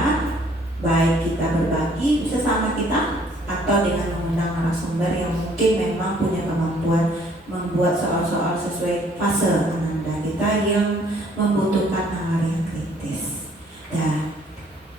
baik kita berbagi sesama kita atau dengan mengundang narasumber yang mungkin memang punya kemampuan membuat soal-soal sesuai fase Ananda kita yang membutuhkan nalar yang kritis. Ya,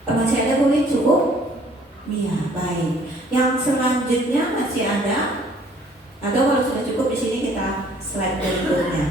masih ada boleh cukup? Iya, baik. Yang selanjutnya masih ada? Atau kalau sudah cukup di sini kita slide berikutnya.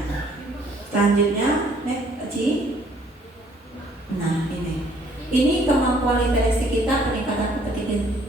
Selanjutnya, Ci. Nah, ini kemampuan literasi kita, peningkatan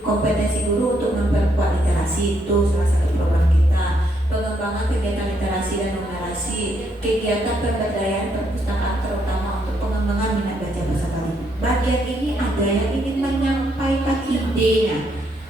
kompetensi guru untuk memperkuat literasi, itu salah satu program kita. Pengembangan kegiatan literasi dan numerasi, kegiatan pemberdayaan perpustakaan terutama untuk pengembangan minat baca bahasa Bali. Bagian ini ada yang ingin menyampaikan idenya.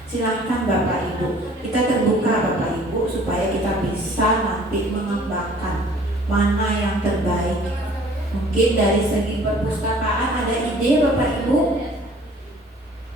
Silahkan Bapak Ibu, kita terbuka Bapak Ibu supaya kita bisa nanti mengembangkan mana yang terbaik. Mungkin dari segi perpustakaan ada ide Bapak Ibu,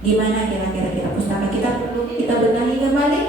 gimana kira-kira pustaka kita perlu kita benahi kembali?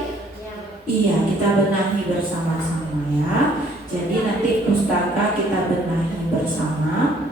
Iya, kita benahi bersama-sama ya. Jadi nanti pustaka kita benahi bersama.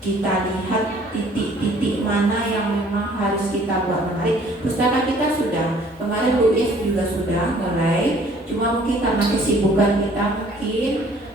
Kita lihat titik-titik mana yang memang harus kita buat menarik. Pustaka kita sudah, kemarin Bu Is juga sudah mulai. Cuma mungkin karena kesibukan kita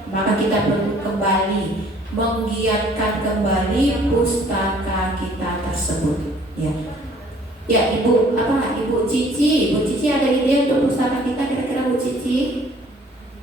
maka kita perlu kembali menggiatkan kembali pustaka kita tersebut. Ya, ya Ibu Cici ada ide untuk pustaka kita kira-kira Bu Cici?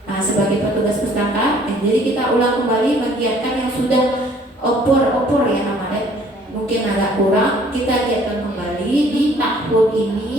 Nah, sebagai petugas pustaka, jadi kita ulang kembali menggiatkan yang sudah opor ya namanya, mungkin agak kurang, kita giatkan kembali di tahun ini,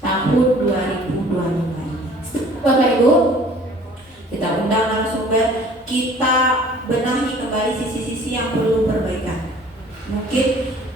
tahun 2025 ini. Bapak Ibu, kita undang narasumber, kita benahi kembali sisi-sisi yang perlu perbaikan. Mungkin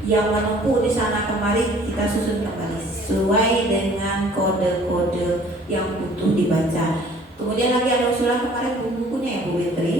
yang menumpuk di sana kemarin kita susun kembali sesuai dengan kode-kode yang butuh dibaca. Kemudian lagi ada usulan kemarin buku-bukunya ya Bu Witri.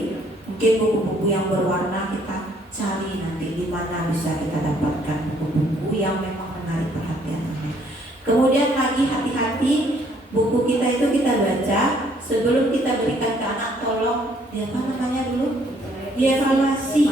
Mungkin buku-buku yang berwarna kita cari nanti di mana bisa kita dapatkan buku-buku yang memang menarik perhatian. Kemudian lagi hati-hati buku kita itu kita baca sebelum kita berikan ke anak, tolong apa namanya dulu? Dievaluasi.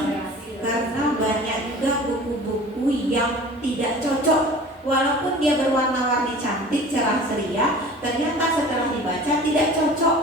Karena banyak juga buku-buku yang tidak cocok. Walaupun dia berwarna-warni cantik, cerah ceria, ternyata setelah dibaca tidak cocok.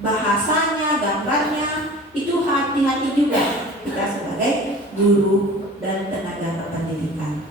Bahasanya, gambarnya, itu hati-hati juga kita sebagai guru dan tenaga kependidikan.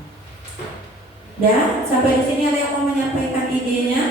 Dan sampai di sini ada yang mau menyampaikan idenya?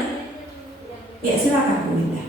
Ya silakan Bu Winda.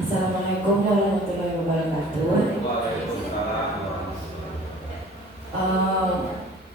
Assalamualaikum warahmatullahi wabarakatuh.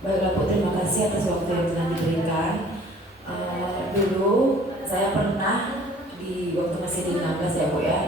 Baiklah Bu, terima kasih atas waktu yang telah diberikan. Dulu saya pernah di waktu masih di 16 ya Bu ya,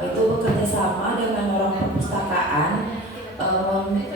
itu bekerja sama dengan orang perpustakaan,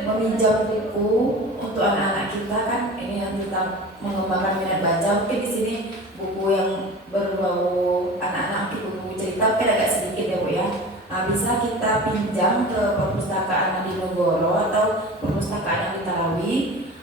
meminjam buku untuk anak-anak kita kan, ini yang kita mengembangkan minat baca. Mungkin di sini buku yang berbau anak-anak, buku cerita mungkin agak sedikit ya Bu ya. Nah, bisa kita pinjam ke perpustakaan di Negoro atau perpustakaan yang di Talawi.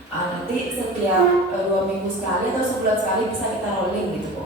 Nanti setiap 2 minggu sekali atau sebulan sekali bisa kita rolling gitu Bu.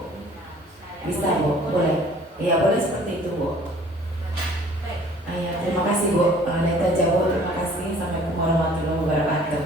Bisa Bu, boleh? Iya boleh seperti itu Bu. Ya, terima kasih Bu. Itu aja Bu, terima kasih. Assalamualaikum warahmatullahi wabarakatuh.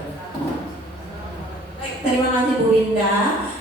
Terima kasih Bu Winda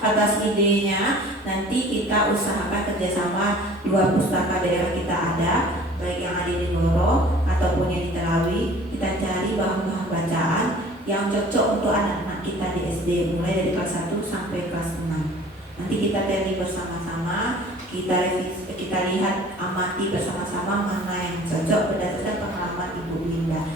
atas idenya. Nanti kita usahakan kerjasama 2 pustaka daerah kita ada, baik yang ada di Goro ataupun yang di Telawi. Kita cari bahan-bahan bacaan yang cocok untuk anak-anak kita di SD, mulai dari kelas 1 sampai kelas 6. Nanti kita teli bersama-sama, kita lihat, amati bersama-sama mana yang cocok berdasarkan pengalaman Ibu Winda.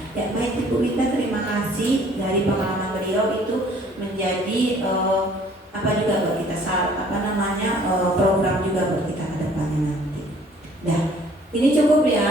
Ya baik Ibu Winda, terima kasih. Dari pengalaman beliau itu menjadi juga buat kita program juga buat kita ke depannya nanti. Nah, ini cukup ya.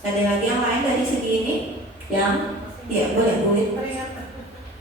Ada lagi yang lain dari segi ini? Yang ya boleh Bu.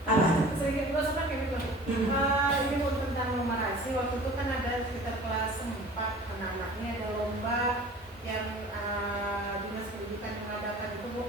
Apa? Sedikit maksudnya kayak gitu. Ini mau tentang numerasi. Waktu itu kan ada sekitar kelas 4 anak-anaknya ada lomba yang dinas pendidikan mengadakan itu Bu.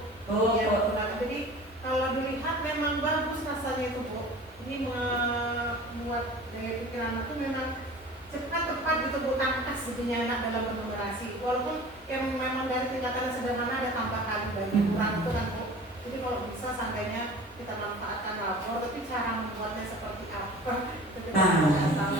enak dalam bernumerasi. Walaupun yang memang dari tingkatan sederhana ada tambah kali bagi kurang itu kan Bu. Jadi kalau bisa seandainya kita manfaatkan lapor, tapi cara membuatnya seperti apa itu kita tidak tahu.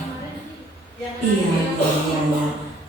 Yang Iya.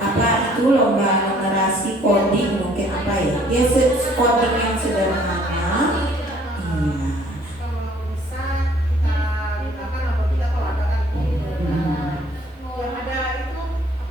Apa itu lomba numerasi coding mungkin apa ya? Dia coding yang sederhana. Iya. kalau bisa kita gunakan apabila kalau ada kan yang ada itu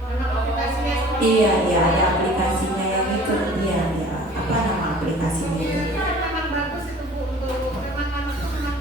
memang aplikasinya seperti Iya, ada aplikasinya yang itu. Iya. Apa nama aplikasinya? itu memang bagus itu Bu untuk memang anak itu memang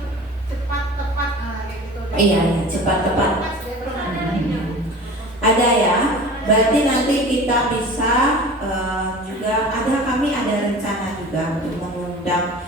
cepat tepat kayak gitu. Iya, cepat tepat. Ada ya. Berarti nanti kita bisa juga kami ada rencana juga untuk mengundang.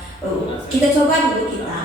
Kita coba dulu kita.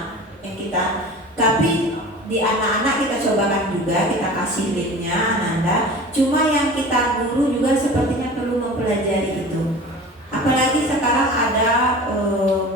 Tapi di anak-anak kita cobakan juga, kita kasih linknya Ananda. Cuma yang kita guru juga sepertinya perlu mempelajari itu. Apalagi sekarang ada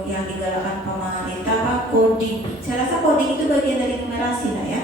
yang digalakkan pemerintah coding. Saya rasa coding itu bagian dari numerasi lah ya.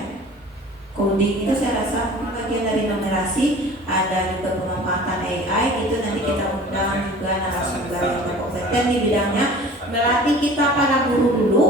Coding itu saya rasa bagian dari numerasi. Ada juga pemanfaatan AI itu nanti kita undang juga narasumber yang berkompeten di bidangnya, melatih kita para guru dulu,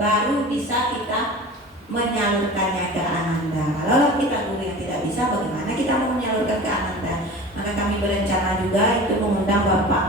baru bisa kita menyalurkannya ke Ananda. Kalau kita guru yang tidak bisa, bagaimana kita mau menyalurkan ke Ananda? Maka kami berencana juga itu mengundang Bapak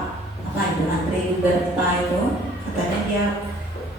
Andre Huberta itu, katanya dia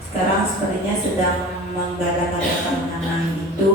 sekarang sepertinya sedang menggadang-gadangkan mengenai itu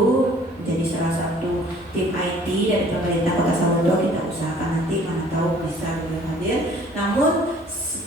menjadi salah satu tim IT dari pemerintah Kota Samarinda. Kita usahakan nanti, mana tahu bisa beliau hadir. Namun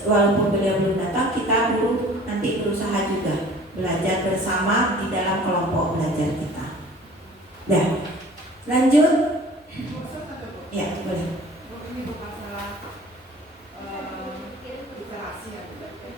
walaupun beliau belum datang, kita dulu nanti berusaha juga belajar bersama di dalam kelompok belajar kita. Nah, lanjut. Ya, boleh. Ini bukan salah literasi ya.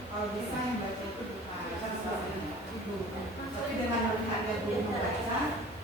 Kalau bisa yang baca itu bukan ibu, tapi dengan melihatnya dulu membaca,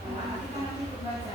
anak kita nanti ikut baca.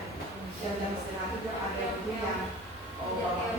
Jam-jam istirahat itu ada guru yang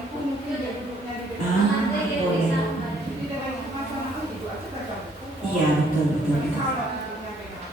ibu mungkin dia duduknya di depan. Jadi dengan informasi ibu aja baca buku. Iya, betul. Tapi kalau ibunya pegang,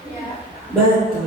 Betul.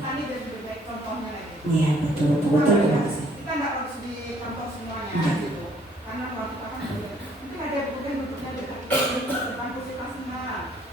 tadi dari baik contohnya lagi. Iya, betul. Kita nggak harus di kantor semuanya gitu, karena kalau kita kan mungkin ada buku yang bentuknya depan kursi kelas 6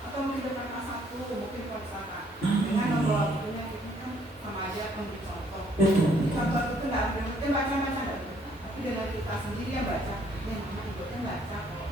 atau mungkin depan kelas 1, mungkin kalau sana dengan membawa bukunya itu kan sama aja memberi contoh. Betul. Contoh itu nggak mungkin baca-baca nggak bisa, tapi dengan kita sendiri yang baca, mana ibunya baca kok.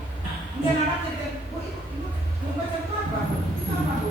Mungkin anak cerita, bu ibu mau baca itu apa? Itu apa bu?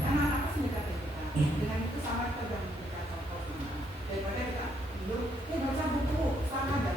Karena anak pasti minta kita. Dengan itu sama kita sudah memberikan contoh sama. Daripada kita dulu, baca buku sama aja.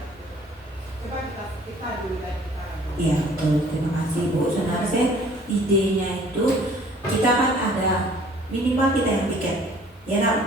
Coba kita dulu dari kita. Iya, betul. Terima kasih Bu. Sebenarnya idenya itu kita kan ada minimal kita yang piket, ya kan?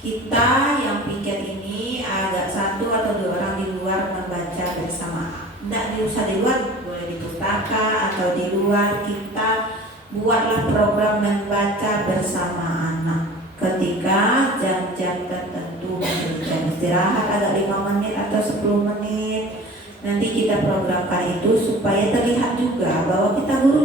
Kita yang piket ini agak satu atau dua orang di luar membaca bersama. Tidak usah di luar, boleh di pustaka atau di luar. Kita buatlah program membaca bersama anak. Ketika jam-jam tertentu, misalnya jam istirahat agak 5 menit atau 10 menit, nanti kita programkan itu supaya terlihat juga bahwa kita guru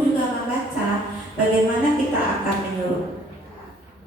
juga membaca. Bagaimana kita akan menyuruh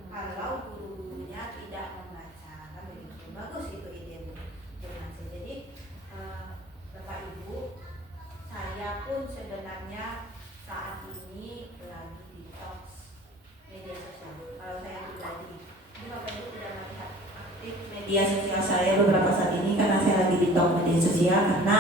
kalau gurunya tidak membaca, kan begitu. Bagus itu ide Bu. Jadi Bapak Ibu, saya pun sebenarnya saat ini lagi detox media sosial. Kalau saya pribadi, ini Bapak Ibu tidak melihat aktif media sosial saya beberapa saat ini karena saya lagi detox media sosial, karena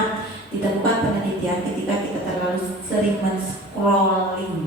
ditemukan penelitian ketika kita terlalu sering men-scrolling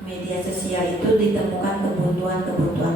media sosial itu ditemukan kebutuhan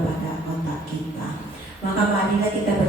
pada otak kita. Maka marilah kita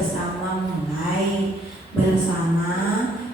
mulai bersama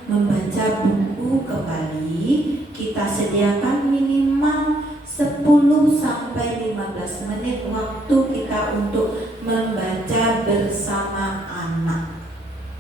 membaca buku kembali. Kita sediakan minimal 10 sampai 15 menit waktu kita untuk membaca bersama anak.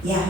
Ya,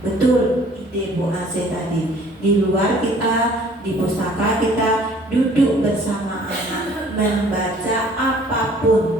betul ide Bu Ase tadi. Di luar kita, di pustaka kita duduk bersama anak membaca apapun.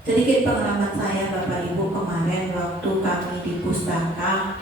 Sedikit pengalaman saya Bapak Ibu kemarin waktu kami di pustaka,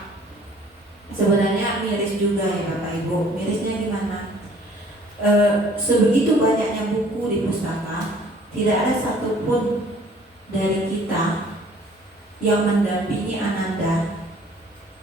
sebenarnya miris juga ya Bapak Ibu. Mirisnya gimana? Sebegitu banyaknya buku di pustaka, tidak ada satupun dari kita yang mendampingi Ananda.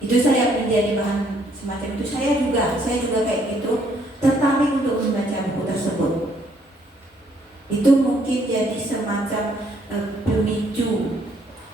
Itu saya menjadi bahan semacam itu. Saya juga kayak gitu, tertarik untuk membaca buku tersebut. Itu mungkin jadi semacam pemicu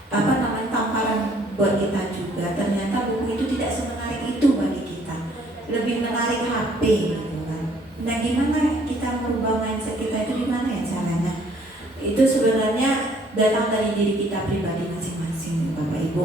tamparan buat kita juga. Ternyata buku itu tidak semenarik itu bagi kita, lebih menarik HP gitu kan. Nah, gimana kita merubah mindset kita itu, gimana ya caranya? Itu sebenarnya datang dari diri kita pribadi masing-masing, Bapak Ibu.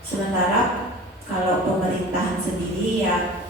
Sementara kalau pemerintahan sendiri ya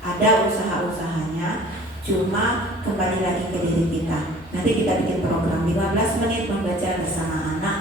ada usaha-usahanya, cuma kembali lagi ke diri kita. Nanti kita bikin program 15 menit membaca bersama anak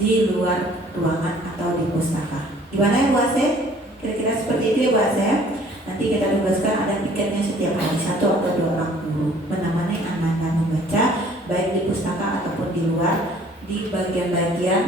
di luar ruangan atau di pustaka. Gimana ya Bu Asep? Kira-kira seperti itu ya Bu Asep. Nanti kita bebaskan ada piketnya setiap hari 1 atau 2 orang guru menemani anak-anak membaca baik di pustaka ataupun di luar, di bagian-bagian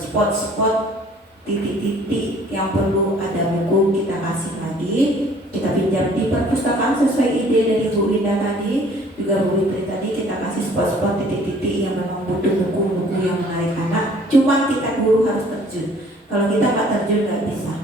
spot-spot, titik-titik yang perlu ada buku kita kasih lagi, kita pinjam di perpustakaan sesuai ide dari Bu Indah tadi, juga Bu Fitri tadi, kita kasih spot-spot titik-titik yang memang butuh buku-buku yang menarik anak. Cuma kita guru harus terjun. Kalau kita nggak terjun nggak bisa.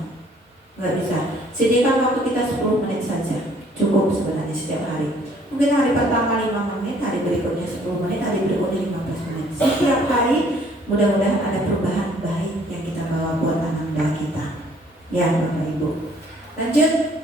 Sediakan waktu kita 10 menit saja, cukup sebenarnya setiap hari. Mungkin hari pertama 5 menit, hari berikutnya 10 menit, hari berikutnya 15 menit. Setiap hari mudah-mudahan ada perubahan baik yang kita bawa buat anak-anak kita. Ya Bapak Ibu. Lanjut.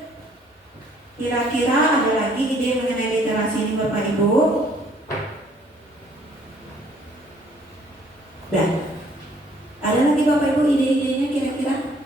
Kira-kira ada lagi ide mengenai literasi ini Bapak Ibu? Dan ada lagi Bapak Ibu ide-idenya kira-kira?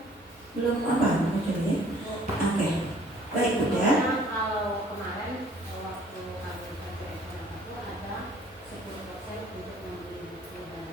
Belum apa? Muncul ya? Oke. Baik Bunda. Kalau kemarin waktu kami kerja itu ada 10% untuk membeli buku dan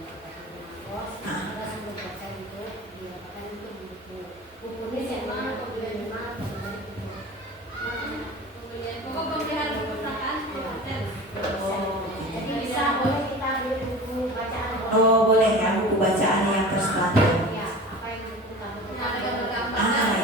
kos, ada 10% untuk didapatkan untuk buku. Buku ini sama pembelian 5 pembelian buku. Pembelian perpustakaan 10%. Jadi bisa boleh kita beli buku bacaan. Oh boleh ya, buku bacaan yang terstandar. Ya, apa yang buku kamu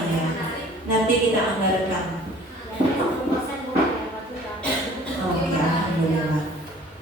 Iya. Nanti kita anggarkan. Oh ya, alhamdulillah.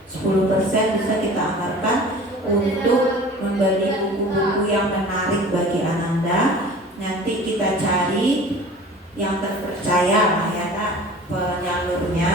10% bisa kita anggarkan untuk membeli buku-buku yang menarik bagi Ananda. Nanti kita cari yang terpercaya lah ya Kak, penyalurnya.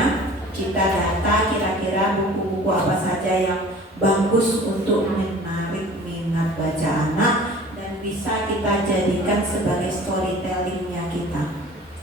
Kita data kira-kira buku-buku apa saja yang bagus untuk menarik minat baca anak dan bisa kita jadikan sebagai storytellingnya kita.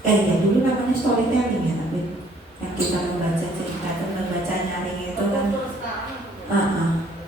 Ya dulu namanya storytelling ya Nabi. Yang kita membaca cerita dan membaca nyaring itu kan.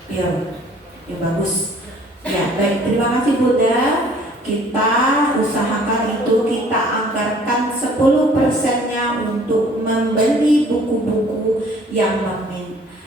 Ya bagus. Ya baik, terima kasih Bunda. Kita usahakan itu kita anggarkan 10%-nya untuk membeli buku-buku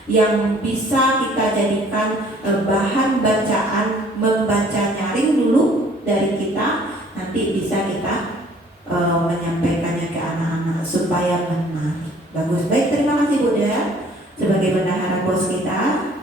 yang bisa kita jadikan bahan bacaan, membaca nyaring dulu dari kita, nanti bisa kita menyampaikannya ke anak-anak supaya menarik. Bagus, baik, terima kasih Bunda sebagai bendahara bos kita.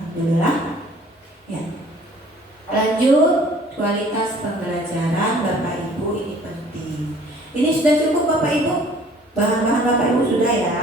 Alhamdulillah. Ya. Lanjut, kualitas pembelajaran Bapak Ibu ini penting. Ini sudah cukup Bapak Ibu? Bahan-bahan Bapak Ibu sudah ya.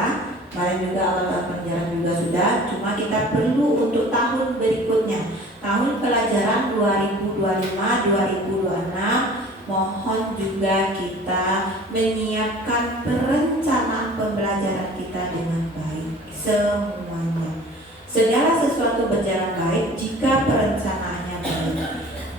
Kemarin juga awal tahun pelajaran juga sudah. Cuma kita perlu untuk tahun berikutnya, tahun pelajaran 2025-2026. Mohon juga kita menyiapkan perencanaan pembelajaran kita dengan baik semuanya. Segala sesuatu berjalan baik jika perencanaannya baik.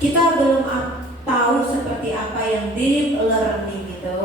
Kita belum tahu seperti apa yang deep learning itu.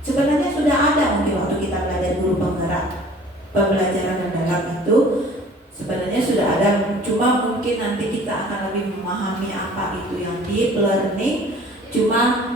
Sebenarnya sudah ada mungkin waktu kita belajar guru penggerak pembelajaran mendalam itu. Sebenarnya sudah ada, cuma mungkin nanti kita akan lebih memahami apa itu yang deep learning. Cuma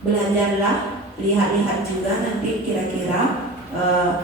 belajarlah, lihat-lihat juga nanti kira-kira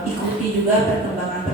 ikuti juga perkembangan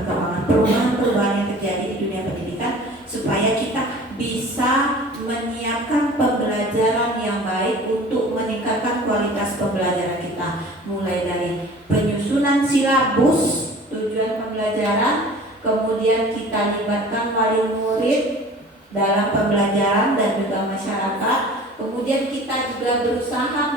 perubahan yang terjadi di dunia pendidikan supaya kita bisa menyiapkan pembelajaran yang baik untuk meningkatkan kualitas pembelajaran kita, mulai dari penyusunan silabus tujuan pembelajaran, kemudian kita libatkan wali murid dalam pembelajaran dan juga masyarakat. Kemudian kita juga berusaha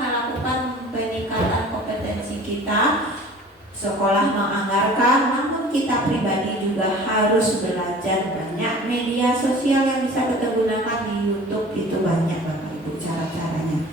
melakukan peningkatan kompetensi kita. Sekolah menganggarkan, namun kita pribadi juga harus belajar banyak. Media sosial yang bisa kita gunakan di YouTube itu banyak Bapak Ibu cara-caranya.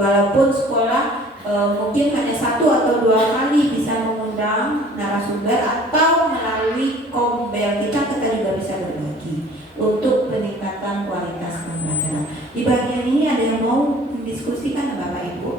Walaupun sekolah mungkin hanya 1 atau 2 kali bisa mengundang narasumber, atau melalui kombel kita juga bisa berbagi untuk peningkatan kualitas pembelajaran. Di bagian ini ada yang mau mendiskusikan Bapak Ibu?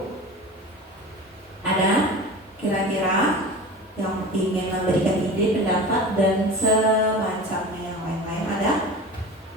Ada kira-kira yang ingin memberikan ide, pendapat dan semacamnya yang lain-lain? Ada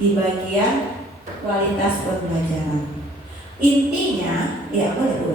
di bagian kualitas pembelajaran. Intinya, ya boleh Bu.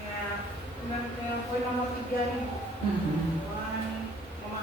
Ya, yang poin nomor 3 nih, memahami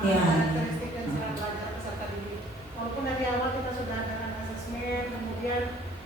Ya. karakteristik dan cara belajar peserta didik. Walaupun dari awal kita sudah ada asesmen, kemudian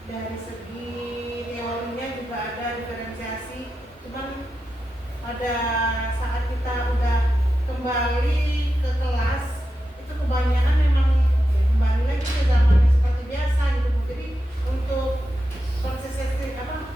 dari segi teorinya juga ada diferensiasi, cuman pada saat kita udah kembali ke kelas itu kebanyakan memang kembali lagi ke zaman yang seperti biasa gitu Bu. Jadi untuk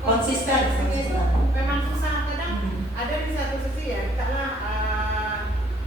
konsistensinya itu memang susah. Kadang ada di satu sisi ya kita lah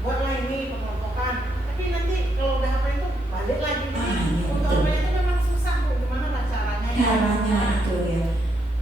buatlah ini pengelompokan, tapi nanti kalau udah apa itu balik lagi. Jadi untuk apa itu memang susah Bu, gimana lah caranya? Caranya itu ya,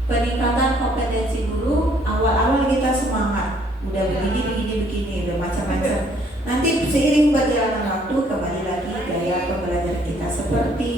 peningkatan kompetensi guru. Awal-awal kita semangat, udah begini, udah macam-macam. Nanti seiring berjalan waktu kembali lagi gaya pembelajaran kita seperti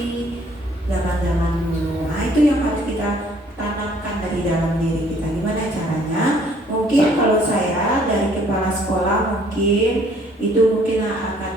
zaman-zaman dulu. Nah itu yang harus kita tanamkan dari dalam diri kita. Gimana caranya? Mungkin kalau saya dari kepala sekolah mungkin akan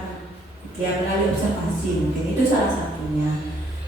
ya melalui observasi, mungkin itu salah satunya.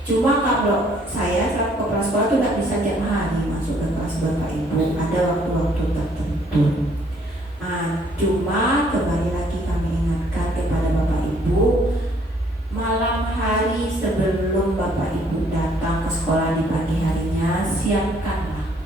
Cuma kalau saya selaku kepala sekolah itu tidak bisa tiap hari masuk ke kelas Bapak Ibu, ada waktu-waktu tertentu. Cuma kembali lagi kami ingatkan kepada Bapak Ibu, malam hari sebelum Bapak Ibu datang ke sekolah di pagi harinya, siapkanlah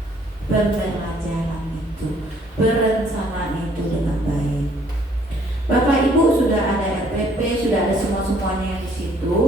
pembelajaran itu, perencanaan itu dengan baik. Bapak Ibu sudah ada RPP, sudah ada semuanya di situ,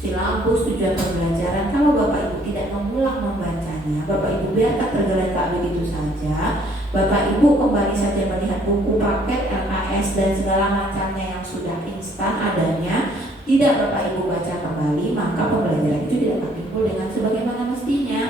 silabus tujuan pembelajaran. Kalau Bapak Ibu tidak mengulang membacanya, Bapak Ibu biarkan tergeletak begitu saja. Bapak Ibu kembali saja melihat buku paket, LKS dan segala macamnya yang sudah instan adanya. Tidak Bapak Ibu baca kembali, maka pembelajaran itu tidak akan timbul dengan sebagaimana mestinya.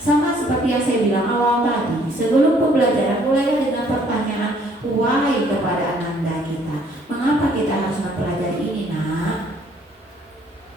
Sama seperti yang saya bilang awal tadi, sebelum pembelajaran mulailah dengan pertanyaan why kepada Ananda kita. Mengapa kita harus mempelajari ini, Nak?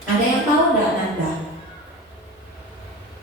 Ada yang tahu enggak, Ananda?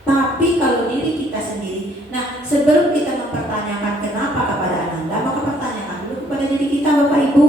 Tapi kalau diri kita sendiri, nah sebelum kita mempertanyakan kenapa kepada Ananda, maka pertanyakan dulu kepada diri kita, Bapak Ibu.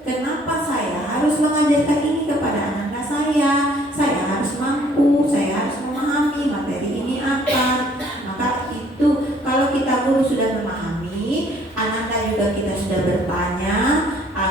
Kenapa saya harus mengajarkan ini kepada Ananda saya? Saya harus mampu, saya harus memahami materi ini apa. Maka itu kalau kita guru sudah memahami, Ananda juga kita sudah bertanya,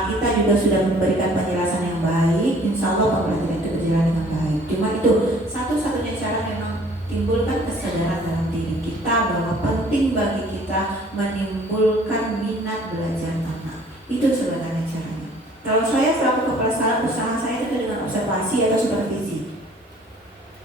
kita juga sudah memberikan penjelasan yang baik, insya Allah pembelajaran itu berjalan dengan baik. Cuma itu satu-satunya cara memang timbulkan kesadaran dalam diri kita bahwa penting bagi kita menimbulkan minat belajar anak. Itu sebenarnya caranya. Kalau saya selaku kepala sekolah, usaha saya itu dengan observasi atau supervisi.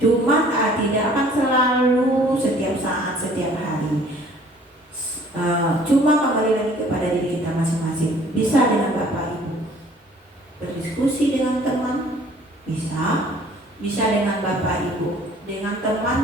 Cuma tidak akan selalu setiap saat, setiap hari. Cuma kembali lagi kepada diri kita masing-masing. Bisa dengan Bapak Ibu berdiskusi dengan teman, bisa dengan Bapak Ibu, dengan teman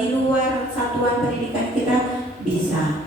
di luar satuan pendidikan kita, bisa.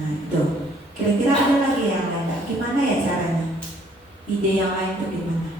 Nah itu. Kira-kira ada lagi yang lain? Gimana ya caranya? Ide yang lain itu gimana?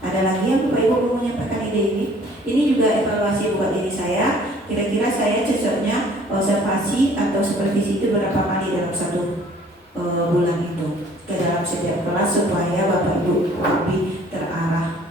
Ada lagi yang Bapak Ibu mau menyampaikan ide ini? Ini juga evaluasi buat diri saya. Kira-kira saya cocoknya observasi atau supervisi itu berapa kali dalam 1 bulan itu ke dalam setiap kelas supaya Bapak Ibu lebih terarah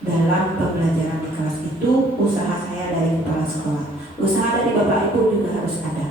dalam pembelajaran di kelas. Itu usaha saya dari kepala sekolah. Usaha dari Bapak Ibu juga harus ada.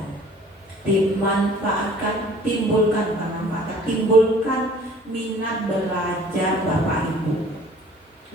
Timbulkan minat belajar Bapak Ibu.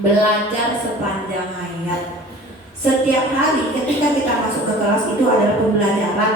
Belajar sepanjang hayat. Setiap hari ketika kita masuk ke kelas itu adalah pembelajaran.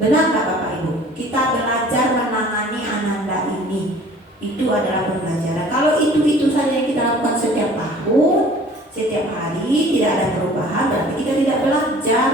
Benar nggak Bapak Ibu? Kita belajar menangani Ananda ini. Itu adalah pembelajaran. Kalau itu saja yang kita lakukan setiap tahun, setiap hari, tidak ada perubahan, berarti kita tidak belajar.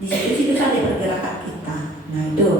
Di situ saja pergerakan kita. Nah itu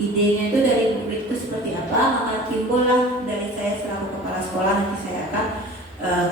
idenya itu dari murid itu seperti apa, maka timbullah dari saya selaku kepala sekolah. Nanti saya akan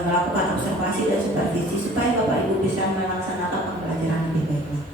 melakukan observasi dan supervisi supaya Bapak Ibu bisa melaksanakan pembelajaran lebih baik lagi.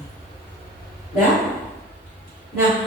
Nah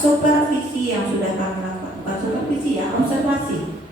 supervisi yang sudah kami lakukan, bukan supervisi ya, observasi.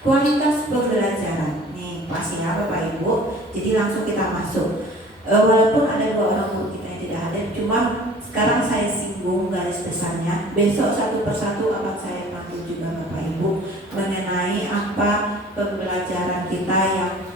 Kualitas pembelajaran, nih pasti ya Bapak Ibu. Jadi langsung kita masuk. Walaupun ada 2 orang guru kita yang tidak hadir, cuma sekarang saya singgung garis besarnya. Besok satu persatu akan saya panggil juga Bapak Ibu mengenai apa pembelajaran kita yang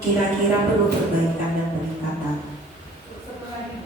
kira-kira perlu perbaikan dan peningkatan. Setelah itu,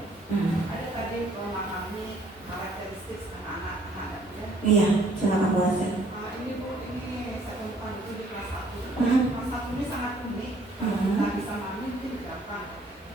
ada tadi memahami karakteristik anak-anak ya. Iya, silakan Bu Hasan. Ini Bu, ini saya temukan itu di kelas 1. Hmm. Kelas 1 ini sangat unik. Kalau kita bisa memahami mungkin gampang.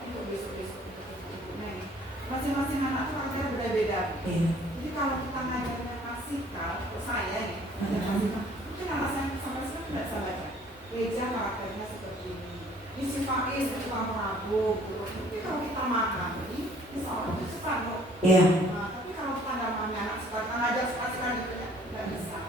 Untuk besok-besok kita ibunya ini. Masing-masing anak itu akhirnya beda-beda. Iya. Jadi kalau kita ngajarnya klasikal, untuk saya nih, klasikal, mungkin anak saya sampai sekarang tidak bisa baca. Reja karakternya seperti ini. Ini si Faiz, tukang Prabu. Tapi kalau kita memahami, ini seorang itu suka kok. Iya. Nah, tapi kalau kita nggak memahami anak sekarang ngajar sekarang gitu ya, nggak bisa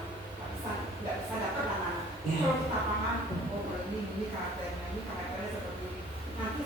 dapat anak. Ya. Kalau kita paham, oh ini karakternya seperti ini. Nanti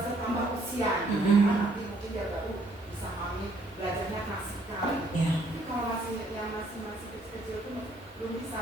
setambah usia, nanti mungkin dia baru bisa memahami belajarnya klasikal. Ya. Tapi kalau masih kecil-kecil itu belum bisa.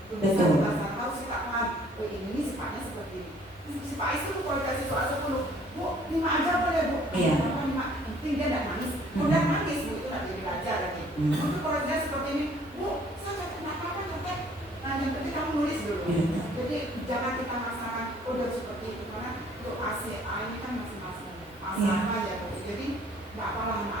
Belum bisa Betul. kita tahu sikap paham. Oh ini sifatnya seperti ini. Si Pak Is itu kalau dikasih soal 10, Bu, 5 aja boleh Bu. Iya. Kenapa 5? Penting dia tidak nangis. Kalau dia nangis, Bu, itu tidak jadi belajar lagi. Tapi kalau dia seperti ini, Bu, saya capek, nggak apa-apa capek. Nah, yang penting kamu nulis dulu. Iya. Jadi jangan kita masalah, oh dia seperti itu. Karena untuk ACA ini kan masing-masing masalah ya Bu. Jadi nggak apa-apa sama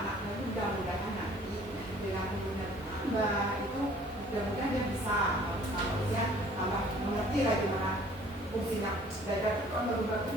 anaknya itu mudah-mudahan nanti dengan penggunaan tambah itu mudah-mudahan dia bisa kalau dia tambah mengerti lah gimana fungsinya belajar itu kan baru-baru.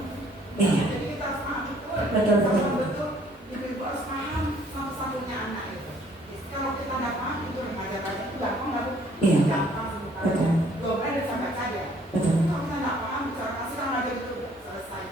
Iya. Jadi kita harus paham Betul. betul. Ibu-ibu harus paham satu-satunya anak itu. Jadi kalau kita nggak paham itu remaja itu gampang nggak Bu? Iya. Gampang sebenarnya. Betul. Dompet bisa baca ya. Betul. Kalau kita nggak paham bicara kasih remaja itu udah selesai.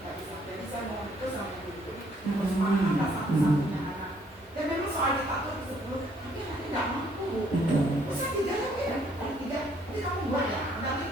Nggak bisa. Jadi saya mau itu sama ibu-ibu harus paham lah satu-satunya anak. Dan memang soal kita tuh 10, tapi nanti nggak mampu. Betul. Usah tidak ya, kalau tidak, nanti kamu buat ya, nanti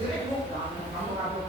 jelek Bu, kamu rabu,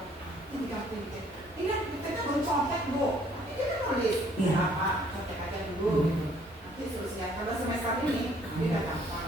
ini ganti dikit. Ini kita belum contek Bu, tapi kita nulis, Iya. apa, contek aja dulu. Nanti seterusnya, kalau semester ini dia udah gampang.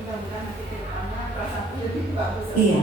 Mudah-mudahan nanti ke depannya kelas 1 lebih bagus. Iya.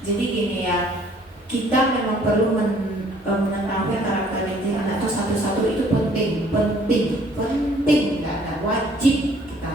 Jadi gini ya, kita memang perlu mengetahui karakteristik anak itu satu-satu itu penting, nggak wajib kita.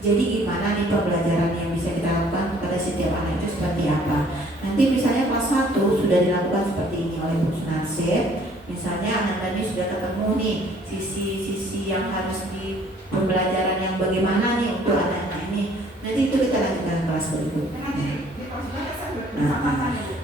Jadi gimana nih pembelajaran yang bisa kita lakukan pada setiap anak itu seperti apa? Nanti misalnya kelas 1 sudah dilakukan seperti ini oleh Bu Nasir. Misalnya anak tadi sudah ketemu nih sisi-sisi yang harus di pembelajaran yang bagaimana nih untuk anak-anak ini. Nanti itu kita lanjutkan kelas berikutnya. Nanti di kelas 2 saya bersama-sama ya Bu.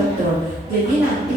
Betul. Jadi nanti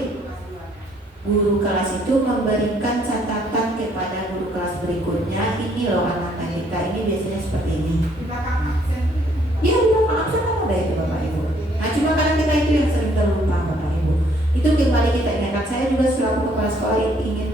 guru kelas itu memberikan catatan kepada guru kelas berikutnya. Ini loh anak kita ini biasanya seperti ini. Di belakang absen. Iya, di belakang absen kan ada itu Bapak Ibu. Nah cuma kadang kita itu yang sering terlupa Bapak Ibu. Itu kembali kita ingatkan. Saya juga selaku kepala sekolah ingin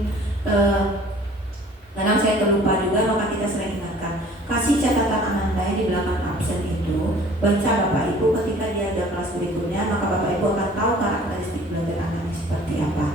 kadang saya terlupa juga, maka kita sering ingatkan. Kasih catatan Ananda di belakang absen itu. Baca Bapak Ibu ketika dia ada kelas berikutnya, maka Bapak Ibu akan tahu karakteristik belajar anaknya seperti apa.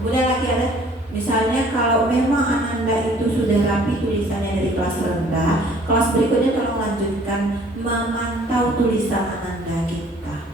Kemudian lagi ada, misalnya kalau memang Ananda itu sudah rapi tulisannya dari kelas rendah, kelas berikutnya tolong lanjutkan memantau tulisan Ananda kita,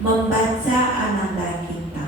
membaca Ananda kita.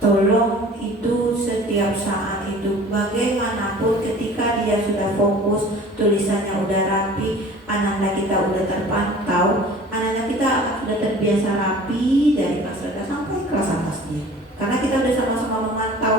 Tolong itu setiap saat itu, bagaimanapun ketika dia sudah fokus, tulisannya udah rapi, Ananda kita udah terpantau, Ananda kita akan sudah terbiasa rapi dari kelas rendah sampai kelas atasnya. Karena kita udah sama-sama memantau.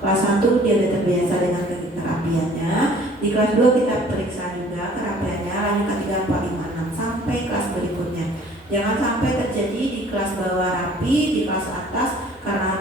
Kelas 1 dia udah terbiasa dengan kerapiannya. Di kelas 2 kita periksa juga kerapiannya, lanjut ke 3, 4, 5, 6 sampai kelas berikutnya. Jangan sampai terjadi di kelas bawah rapi, di kelas atas karena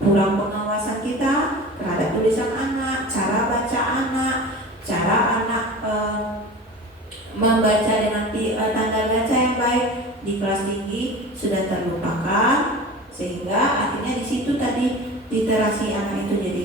kurang pengawasan kita terhadap tulisan anak, cara baca anak, cara anak membaca dengan tanda baca yang baik di kelas tinggi sudah terlupakan, sehingga akhirnya di situ tadi literasi anak itu jadi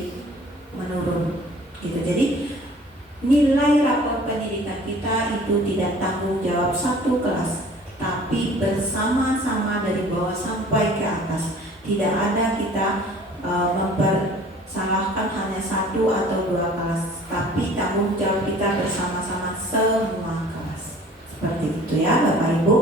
menurun gitu. Jadi nilai rapor pendidikan kita itu tidak tanggung jawab satu kelas, tapi bersama-sama dari bawah sampai ke atas. Tidak ada kita mempersalahkan hanya 1 atau 2 kelas, tapi Bapak Ibu.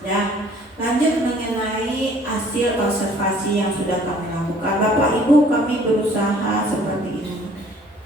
Ya, lanjut mengenai hasil observasi yang sudah kami lakukan. Bapak Ibu, kami berusaha seperti ini.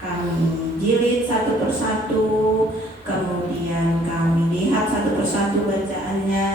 Kami jilid satu persatu, kemudian kami lihat satu persatu bacaannya,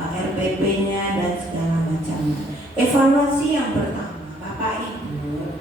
RPP-nya dan segala macamnya. Evaluasi yang pertama, Bapak Ibu,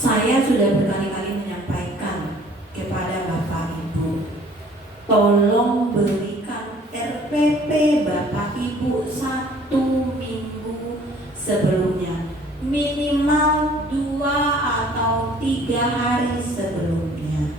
saya sudah berkali-kali menyampaikan kepada Bapak Ibu, tolong berikan RPP Bapak Ibu 1 minggu sebelumnya, minimal 2 atau 3 hari sebelumnya,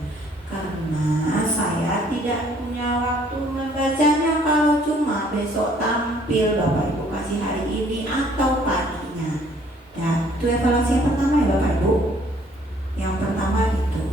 karena saya tidak punya waktu membacanya kalau cuma besok tampil Bapak Ibu kasih hari ini atau paginya. Ya, itu evaluasi yang pertama ya Bapak Ibu. Yang pertama itu,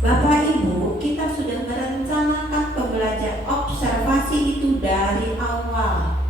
Bapak Ibu, kita sudah merencanakan pembelajaran observasi itu dari awal,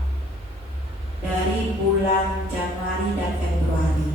dari bulan Januari dan Februari,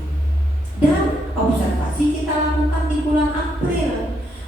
dan observasi kita lakukan di bulan April.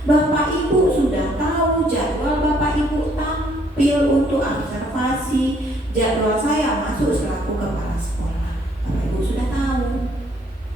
Bapak Ibu sudah tahu jadwal Bapak Ibu tampil untuk observasi, jadwal saya masuk selaku kepala sekolah. Bapak Ibu sudah tahu,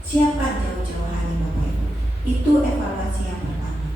siapkan jauh-jauh hari Bapak Ibu. Itu evaluasi yang pertama.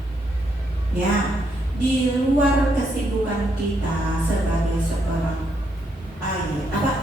Ya, di luar kesibukan kita sebagai seorang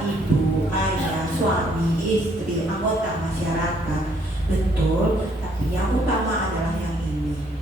ibu, ayah, suami, istri, anggota masyarakat, betul. Tapi yang utama adalah yang ini,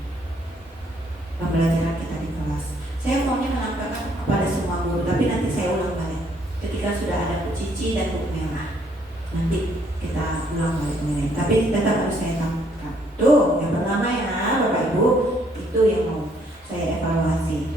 pembelajaran kita di kelas. Saya maunya menyampaikan kepada semua guru, tapi nanti saya ulang balik ketika sudah ada Bu Cici dan Bu Merah. Nanti kita ulang balik mengenai. Tapi tetap harus saya tampilkan. Tuh, yang pertama ya Bapak Ibu, itu yang mau saya evaluasi.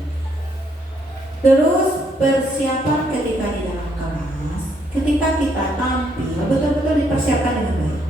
Terus persiapan ketika di dalam kelas, ketika kita tampil betul-betul dipersiapkan dengan baik.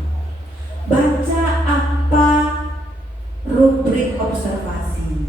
Baca apa rubrik observasi.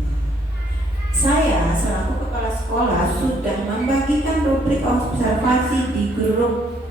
Saya selaku kepala sekolah sudah membagikan rubrik observasi di grup.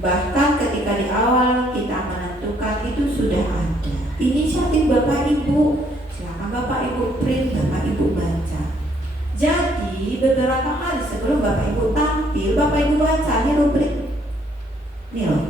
Bahkan ketika di awal kita menentukan itu sudah ada. Inisiatif Bapak Ibu, silakan Bapak Ibu print, Bapak Ibu baca. Jadi beberapa hari sebelum Bapak Ibu tampil, Bapak Ibu baca ini rubrik. Nih loh.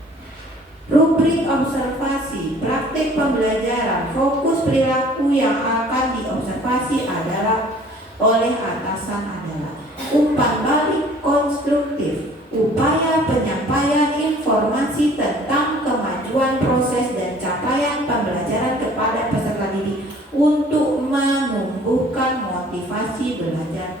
Rubrik observasi, praktik pembelajaran, fokus perilaku yang akan diobservasi adalah oleh atasan adalah umpan balik konstruktif, upaya penyampaian informasi tentang kemajuan proses dan capaian pembelajaran kepada peserta didik untuk menumbuhkan motivasi belajar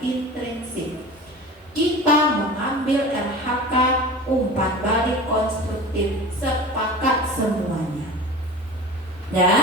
intrinsik. Kita mengambil LHK umpan balik konstruktif, sepakat semuanya. Ya,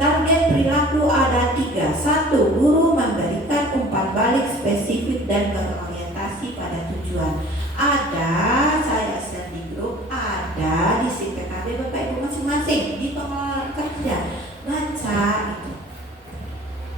target perilaku ada 3. 1. Guru memberikan umpan balik spesifik dan berorientasi pada tujuan. Ada, saya share di grup, ada di PKB Bapak Ibu masing-masing di pengelolaan kerja. Baca itu.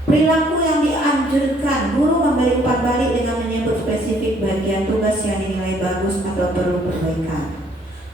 Perilaku yang dianjurkan, guru memberi umpan balik dengan menyebut spesifik bagian tugas yang dinilai bagus atau perlu perbaikan.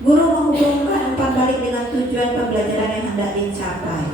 Guru menghubungkan umpan balik dengan tujuan pembelajaran yang hendak dicapai.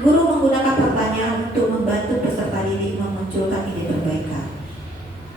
Guru menggunakan pertanyaan untuk membantu peserta didik memunculkan ide perbaikan.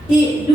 2.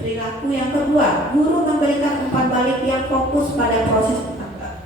Perilaku yang kedua, guru memberikan umpan balik yang fokus pada proses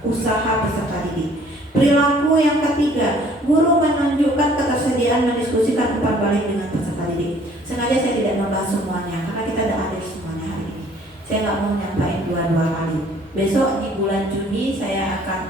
usaha peserta didik. Perilaku yang ketiga, guru menunjukkan ketersediaan mendiskusikan umpan balik dengan peserta didik. Sengaja saya tidak membahas semuanya karena kita tidak ada semuanya hari ini. Saya nggak mau menyampaikan dua kali. Besok di bulan Juni saya akan,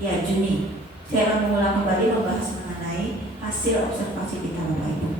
Juni, saya akan mengulang kembali membahas mengenai hasil observasi kita Bapak Ibu.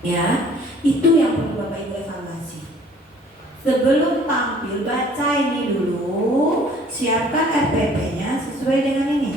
Ya, itu yang perlu Bapak Ibu evaluasi. Sebelum tampil, baca ini dulu, siapkan RPP-nya sesuai dengan ini.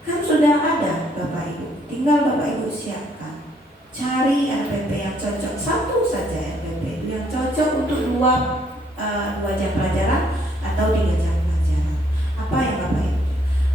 Kan sudah ada Bapak Ibu, tinggal Bapak Ibu siapkan. Cari RPP yang cocok, satu saja RPP yang cocok untuk 2 jam pelajaran atau 3 jam pelajaran. Apa yang Bapak Ibu?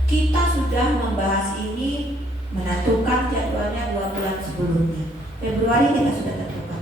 Kita sudah membahas ini, menentukan jadwalnya 2 bulan sebelumnya. Februari kita sudah tentukan,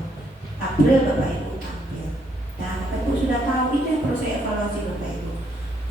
April Bapak Ibu tampil. Nah, Bapak Ibu sudah tahu, itu yang perlu saya evaluasi Bapak Ibu.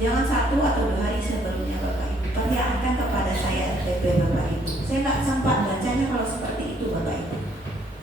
Jangan 1 atau 2 hari sebelumnya Bapak Ibu perlihatkan kepada saya RPP Bapak Ibu. Saya nggak sempat bacanya kalau seperti itu Bapak Ibu.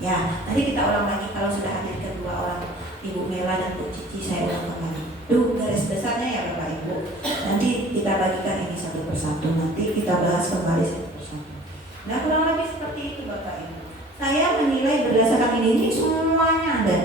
Ya, nanti kita ulang lagi kalau sudah hadir kedua orang, Ibu Mela dan Bu Cici, saya ulang kembali. Itu garis besarnya ya Bapak Ibu. Nanti kita bagikan ini satu persatu, nanti kita bahas kembali satu persatu. Nah, kurang lebih seperti itu Bapak Ibu. Saya menilai berdasarkan ini semuanya ada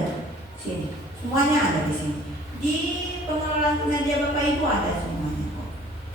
di sini. Semuanya ada di sini. Di pengelolaan kinerja Bapak Ibu ada semuanya kok.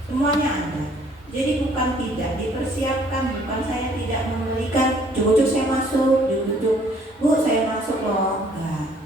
Semuanya ada. Jadi bukan tidak dipersiapkan, bukan saya tidak memberikan cukup saya masuk, cukup Bu saya masuk loh. Nah,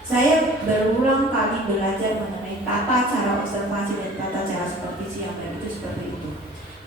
saya berulang kali belajar mengenai tata cara observasi dan tata cara supervisi yang tadi itu seperti itu.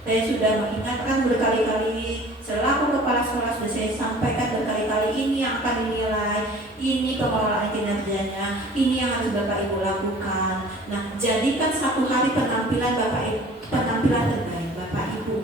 Saya sudah mengingatkan berkali-kali, selaku kepala sekolah sudah saya sampaikan berkali-kali, ini yang akan dinilai, ini pengelolaan kinerjanya, ini yang harus Bapak Ibu lakukan. Nah, jadikan satu hari penampilan Bapak Ibu, penampilan terbaik Bapak Ibu.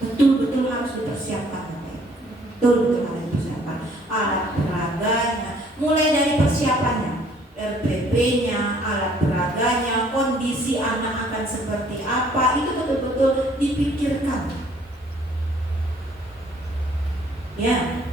Betul-betul harus dipersiapkan Bapak Ibu. Betul-betul harus dipersiapkan. Alat peraganya, mulai dari persiapannya, RPP-nya, alat peraganya, kondisi anak akan seperti apa, itu betul-betul dipikirkan. Ya,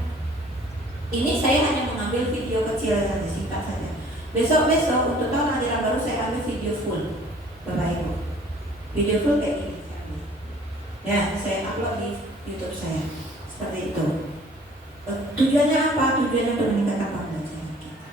ini saya hanya mengambil video kecil saja, singkat saja. Besok-besok untuk tahun ajaran baru saya ambil video full, Bapak Ibu. Video full kayak gini. Ya, saya upload di YouTube saya seperti itu. Tujuannya apa? Tujuannya untuk meningkatkan pembelajaran kita.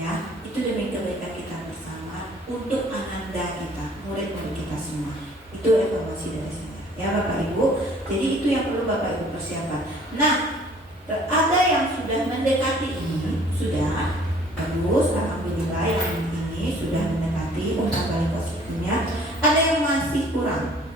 Ya, itu demi kebaikan kita bersama untuk ananda kita, murid-murid kita semua. Itu evaluasi dari saya. Ya Bapak Ibu. Jadi itu yang perlu Bapak Ibu persiapkan. Nah, ada yang sudah mendekati ini, sudah bagus, alhamdulillah yang ini sudah mendekati untuk balik positifnya. Ada yang masih kurang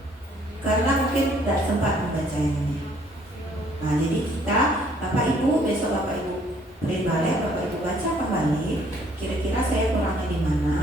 karena mungkin tidak sempat membaca ini. Nah, jadi kita Bapak Ibu besok Bapak Ibu print balik, Bapak Ibu baca kembali. Kira-kira saya kurangnya di mana?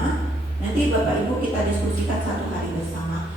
Nanti Bapak Ibu kita diskusikan satu hari bersama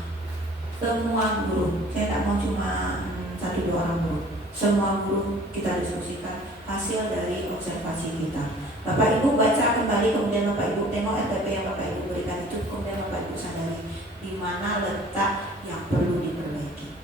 semua guru. Saya tak mau cuma 1-2 orang guru. Semua guru kita diskusikan hasil dari observasi kita. Bapak Ibu baca kembali, kemudian Bapak Ibu tengok RPP yang Bapak Ibu berikan itu, kemudian Bapak Ibu sadari di mana letak yang perlu diperbaiki.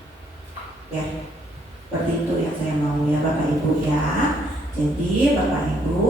Ya, seperti itu yang saya mau ya Bapak Ibu ya. Jadi Bapak Ibu,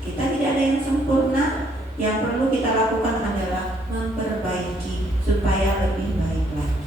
kita tidak ada yang sempurna. Yang perlu kita lakukan adalah memperbaiki supaya lebih baik lagi.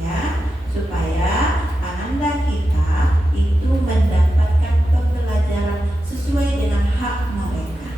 Ya, supaya ananda kita itu mendapatkan pembelajaran sesuai dengan hak mereka.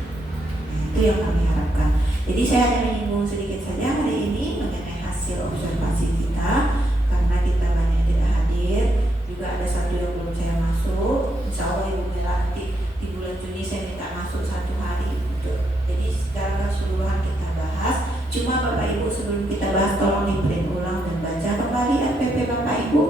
Nah, itu yang kami harapkan. Jadi saya hanya menyinggung sedikit saja hari ini mengenai hasil observasi kita, karena kita banyak yang tidak hadir. Juga ada satu yang belum saya masuk. Insya Allah Ibu Mela nanti di bulan Juni saya minta masuk 1 hari untuk. Jadi secara keseluruhan kita bahas. Cuma Bapak Ibu sebelum kita bahas tolong di print ulang dan baca kembali RPP Bapak Ibu.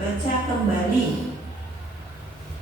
Baca kembali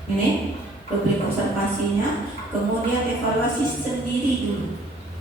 ini rubrik observasinya, kemudian evaluasi sendiri dulu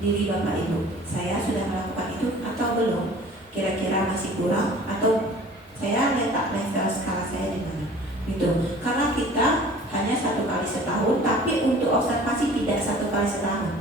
diri Bapak Ibu. Saya sudah melakukan itu atau belum? Kira-kira masih kurang atau saya letak level skala saya di mana? Gitu. Karena kita hanya 1 kali setahun, tapi untuk observasi tidak 1 kali setahun.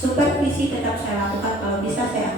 Supervisi tetap saya lakukan, kalau bisa saya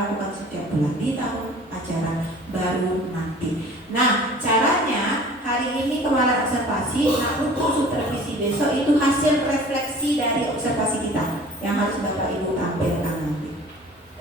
lakukan setiap bulan di tahun ajaran baru nanti. Nah, caranya hari ini kemarin observasi, nah untuk supervisi besok itu hasil refleksi dari observasi kita yang harus Bapak Ibu tampilkan nanti.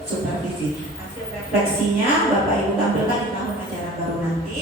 Supervisi, hasil refleksinya Bapak Ibu tampilkan di tahun ajaran baru nanti,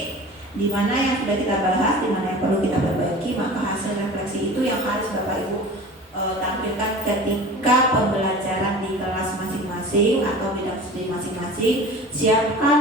di mana yang sudah kita bahas, di mana yang perlu kita perbaiki, maka hasil refleksi itu yang harus Bapak Ibu tampilkan ketika pembelajaran di kelas masing-masing atau bidang studi masing-masing. Siapkan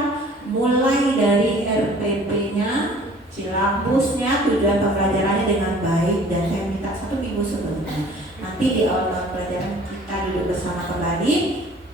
mulai dari RPP-nya, silabusnya, tujuan pembelajarannya dengan baik, dan saya minta 1 minggu sebelumnya. Nanti di awal pelajaran kita duduk bersama kembali,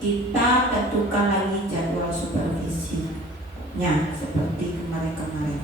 kita tentukan lagi jadwal supervisinya seperti kemarin-kemarin.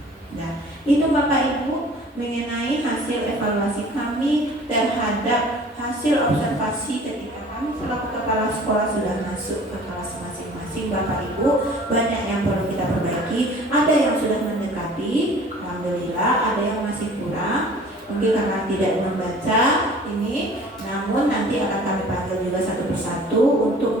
Nah, itu Bapak Ibu mengenai hasil evaluasi kami terhadap hasil observasi ketika kami selaku kepala sekolah sudah masuk ke kelas masing-masing. Bapak Ibu, banyak yang perlu kita perbaiki, ada yang sudah mendekati, alhamdulillah, ada yang masih kurang, mungkin karena tidak membaca ini, namun nanti akan kami panggil juga satu persatu untuk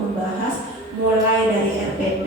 membahas mulai dari RPP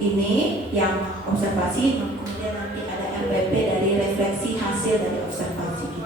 ini yang observasi, kemudian nanti ada RPP dari refleksi hasil dari observasi kita.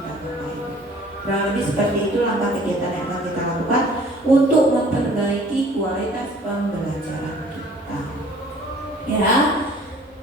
Kurang lebih seperti itu langkah kegiatan yang akan kita lakukan untuk memperbaiki kualitas pembelajaran kita. Ya,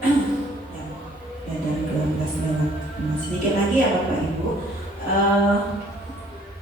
ya dari 12 lewat. Nah, sedikit lagi ya Bapak Ibu.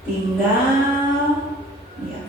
Tinggal ya,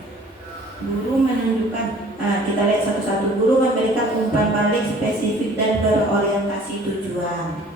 guru menunjukkan. Kita lihat satu-satu. Guru memberikan umpan balik spesifik dan berorientasi tujuan.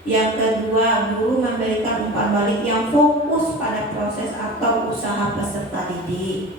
Yang kedua, guru memberikan umpan balik yang fokus pada proses atau usaha peserta didik.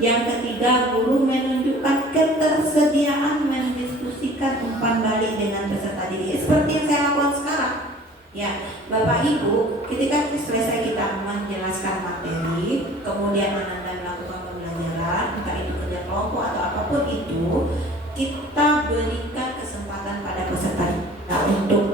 Yang ketiga, guru menunjukkan ketersediaan mendiskusikan umpan balik dengan peserta didik. Seperti yang saya lakukan sekarang. Ya, Bapak Ibu, ketika selesai kita menjelaskan materi, kemudian Anda melakukan pembelajaran, entah itu kerja kelompok atau apapun itu, kita berikan kesempatan pada peserta kita untuk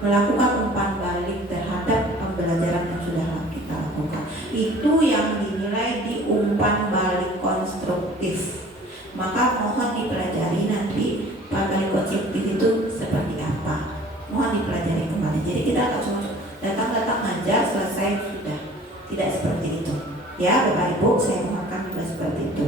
melakukan umpan balik terhadap pembelajaran yang sudah kita lakukan. Itu yang dinilai di umpan balik konstruktif. Maka mohon dipelajari nanti umpan balik konstruktif itu seperti apa. Mohon dipelajari kembali. Jadi kita tak cuma datang-datang aja selesai sudah. Tidak seperti itu. Ya Bapak Ibu, saya mohonkan juga seperti itu.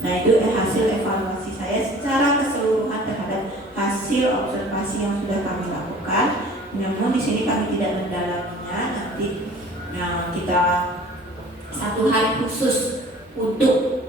Nah itu hasil evaluasi saya secara keseluruhan terhadap hasil observasi yang sudah kami lakukan. Namun di sini kami tidak mendalaminya. Nanti kita satu hari khusus untuk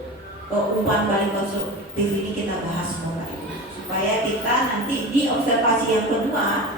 umpan balik konstruktif ini kita bahas Bapak Ibu, supaya kita nanti di observasi yang kedua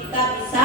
kita bisa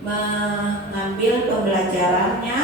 mengambil pembelajarannya,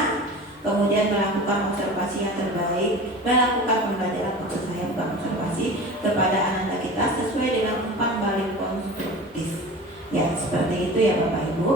kemudian melakukan observasi yang terbaik, melakukan pembelajaran maksud saya bukan observasi kepada anak-anak kita sesuai dengan umpan balik konstruktif. Ya seperti itu ya Bapak Ibu.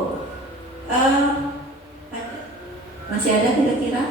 Masih ada kira-kira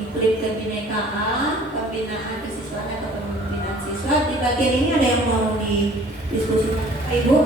iklim kebinekaan, pembinaan kesiswaan atau pembinaan siswa? Di bagian ini ada yang mau didiskusikan Bapak Ibu?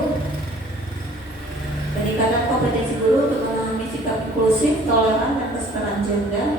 Peningkatan kompetensi guru untuk memahami sikap inklusif, toleran, dan kesetaraan gender.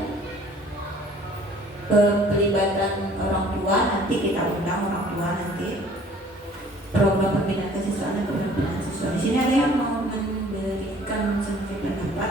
Pelibatan orang tua, nanti kita undang orang tua nanti. Program pembinaan kesiswaan dan program pembinaan siswa. Di sini ada yang mau memberikan sedikit pendapat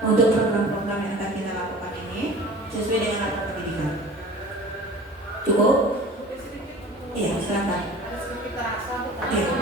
untuk program-program yang akan kita lakukan ini sesuai dengan aturan pendidikan. Cukup? Iya, silakan. Ada sedikit terasa Iya.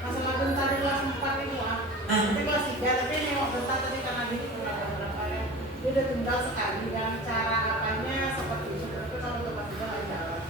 masalah bentar di kelas 4 ini lah. Nanti kelas 3 tapi ini mau bentar tadi karena dia kurang berapa ya. Dia udah tinggal sekali dan cara apanya seperti itu kalau untuk kelas 3 lain jalan.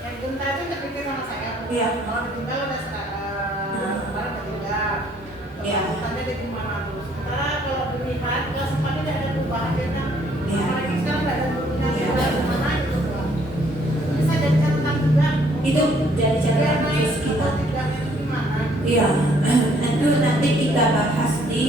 Yang bentar itu udah pikir sama saya. Iya. Kalau ditinggal udah sekarang kemarin udah tinggal. Iya. Kelanjutannya dia gimana dulu. Sementara kalau dilihat kelas 4 ini ada perubahan dia kan. Iya. Apalagi sekarang nggak ada bukunya Iya. gimana itu Pak. Bisa jadi catatan juga. Itu jadi catatan khusus kita. Iya, itu nanti kita bahas di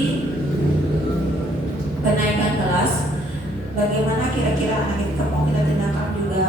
kenaikan kelas. Bagaimana kira-kira anak kita mau kita tindakan juga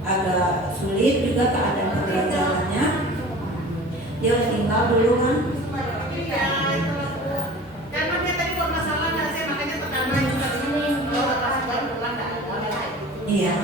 agak sulit juga keadaan pembelajarannya. Dia udah tinggal dulu kan. Iya, itu aku. Karena dia tadi permasalahan saya makanya pertama itu tadi kalau pas baru pulang nggak ada. Iya.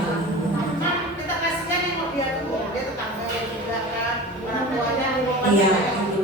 Kan kita kasihnya nih mau dia tuh dia tetangga juga kan orang tuanya. Iya, itu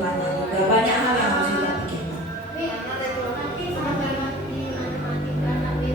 banyak hal yang harus kita pikirkan. Nanti sama di matematika tapi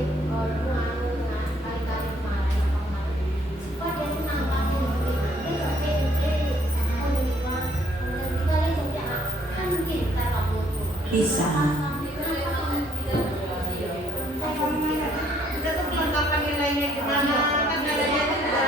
kali-kali kemarin supaya dia tuh nampakin dia sampai kan kita kamu Bisa. Kita tuh melengkapkan nilainya gimana kan adanya juga.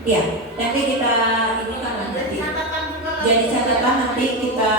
Iya, nanti kita ini kan nanti. Catatan juga. Jadi catatan nanti kita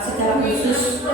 secara khusus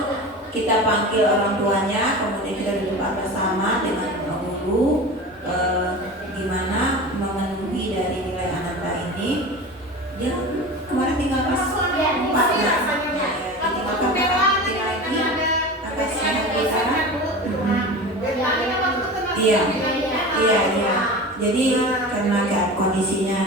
kita panggil orang tuanya, kemudian kita duduk bersama dengan guru gimana memenuhi dari nilai anak ini. Dia kemarin tinggal kelas 4 ya. Tinggal lagi atas kita. Iya. Jadi karena kondisinya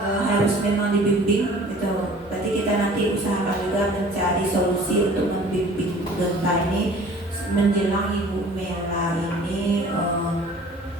harus memang dibimbing gitu. Berarti kita nanti usahakan juga mencari solusi untuk membimbing Genta ini menjelang Ibu Mela ini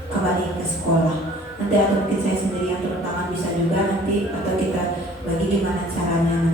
kembali ke sekolah. Nanti atau mungkin saya sendiri yang turun tangan bisa juga nanti, atau kita bagi gimana caranya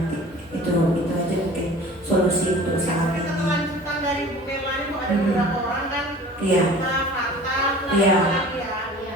Iya.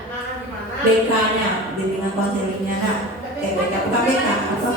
Nah, gimana? BK-nya, bimbingan konselingnya nak. BK bukan BK, apa?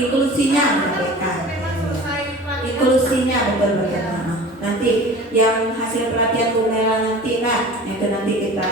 Inklusinya bukan BK. Memang selesai pelatihan. Inklusinya betul-betul. Nah, nanti yang hasil pelatihan Bu Mela nanti nak, itu nanti kita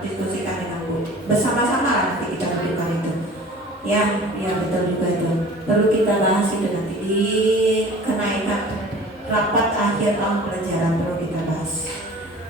diskusikan dengan Bu. Bersama-sama lah nanti kita lakukan itu. Ya betul juga itu. Perlu kita bahas itu nanti di kenaikan rapat akhir tahun pelajaran, perlu kita bahas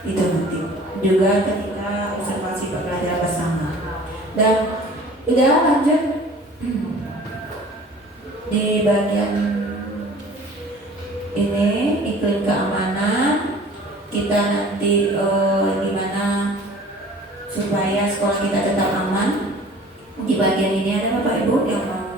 itu nanti. Juga ketika observasi pembelajaran bersama. Dan udah lanjut di bagian ini iklim keamanan, kita nanti gimana supaya sekolah kita tetap aman. Di bagian ini ada Bapak Ibu yang mau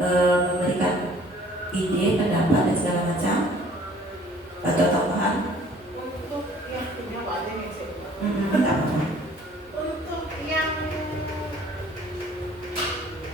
memberikan ide, pendapat dan segala macam atau tambahan. Untuk yang punya Pak Ade yang saya buat. Tidak apa-apa. Untuk yang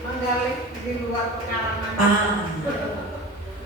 menggali di luar pekarangan.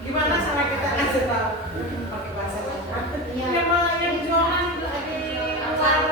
Gimana cara kita kasih tahu pakai bahasa Jawa? Yang jualan di luar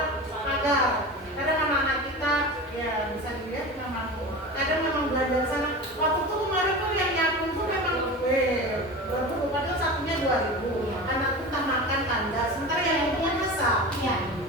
pagar. Kadang anak-anak kita ya bisa dilihat memang kadang memang belajar sana. Waktu itu kemarin tuh yang nyambung tuh memang berapa padahal satunya 2.000. Anak tuh tak makan tanda. Sementara yang punya masak.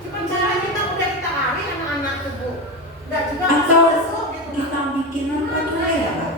Cuma cara kita udah kita lari anak-anak tuh Bu. Nggak juga Atau masuk gitu. kita bikin apa juga ya Pak?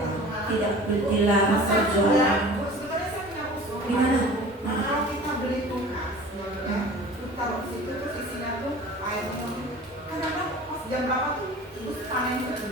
Tidak dilarang perjualan. Sebenarnya saya punya usul. Gimana? Kalau kita beli kulkas, ya, terus taruh di situ terus isinya tuh air minum. Kadang-kadang pas jam berapa tuh terus panen gitu.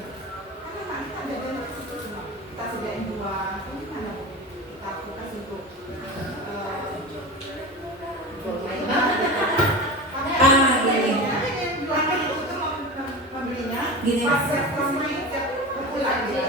Karena nanti kita jajan ke situ semua. Kita sediain 2, itu gimana Bu? Kita kulkas untuk Gini. membelinya. Gini. Pas siap main, siap pulang aja.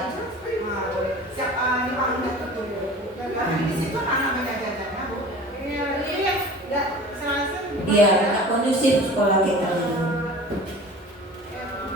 Siap di warung tuh. Karena di situ namanya jajannya Bu. Iya, nggak serasa. Iya, tidak kondusif sekolah kita ini.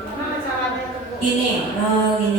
Gimana caranya tuh Bu? Gini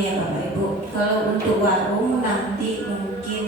ya Bapak Ibu, kalau untuk warung nanti mungkin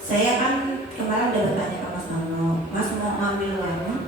saya kan kemarin udah bertanya ke Mas Nono, Mas mau ambil warung?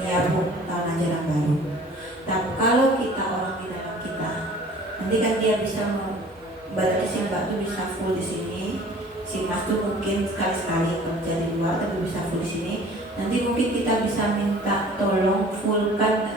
Ya Bu, tahun ajaran baru. Tapi kalau kita orang di dalam kita, nanti kan dia bisa berarti si Mbak tuh bisa full di sini, si Mas tuh mungkin sekali-sekali kerja di luar tapi bisa full di sini. Nanti mungkin kita bisa minta tolong fullkan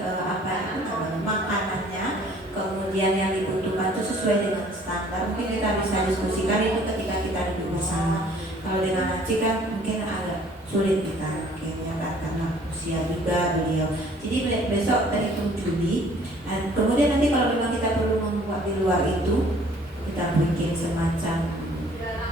makanannya, kemudian yang dibutuhkan itu sesuai dengan standar. Mungkin kita bisa diskusikan itu ketika kita duduk bersama. Kalau dengan Aci kan mungkin agak sulit kita mungkin ya kan, karena usia juga beliau. Jadi besok terhitung Juli. Dan kemudian nanti kalau memang kita perlu membuat di luar itu, kita bikin semacam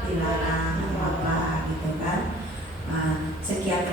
dilarang atau apa gitu kan. Sekian.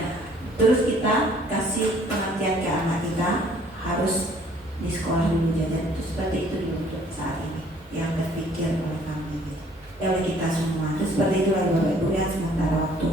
Terus kita kasih pengertian ke anak kita harus di sekolah dulu jajan itu seperti itu dulu untuk saat ini yang berpikir oleh kami gitu. Oleh kita semua itu seperti itu lagi Bapak Ibu ya sementara waktu.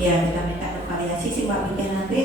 Ya kita minta variasi sih Mbak bikin nanti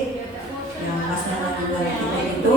yang Mas Nana juga nanti itu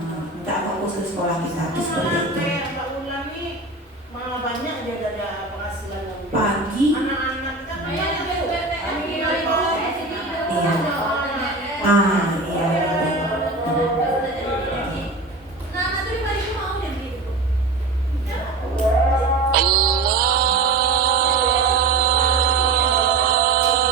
minta fokus ke sekolah kita seperti itu. Kayak Mbak Ulan nih malah banyak dia ada penghasilan lebih. Pagi Anak-anak kita banyak Bu. iya.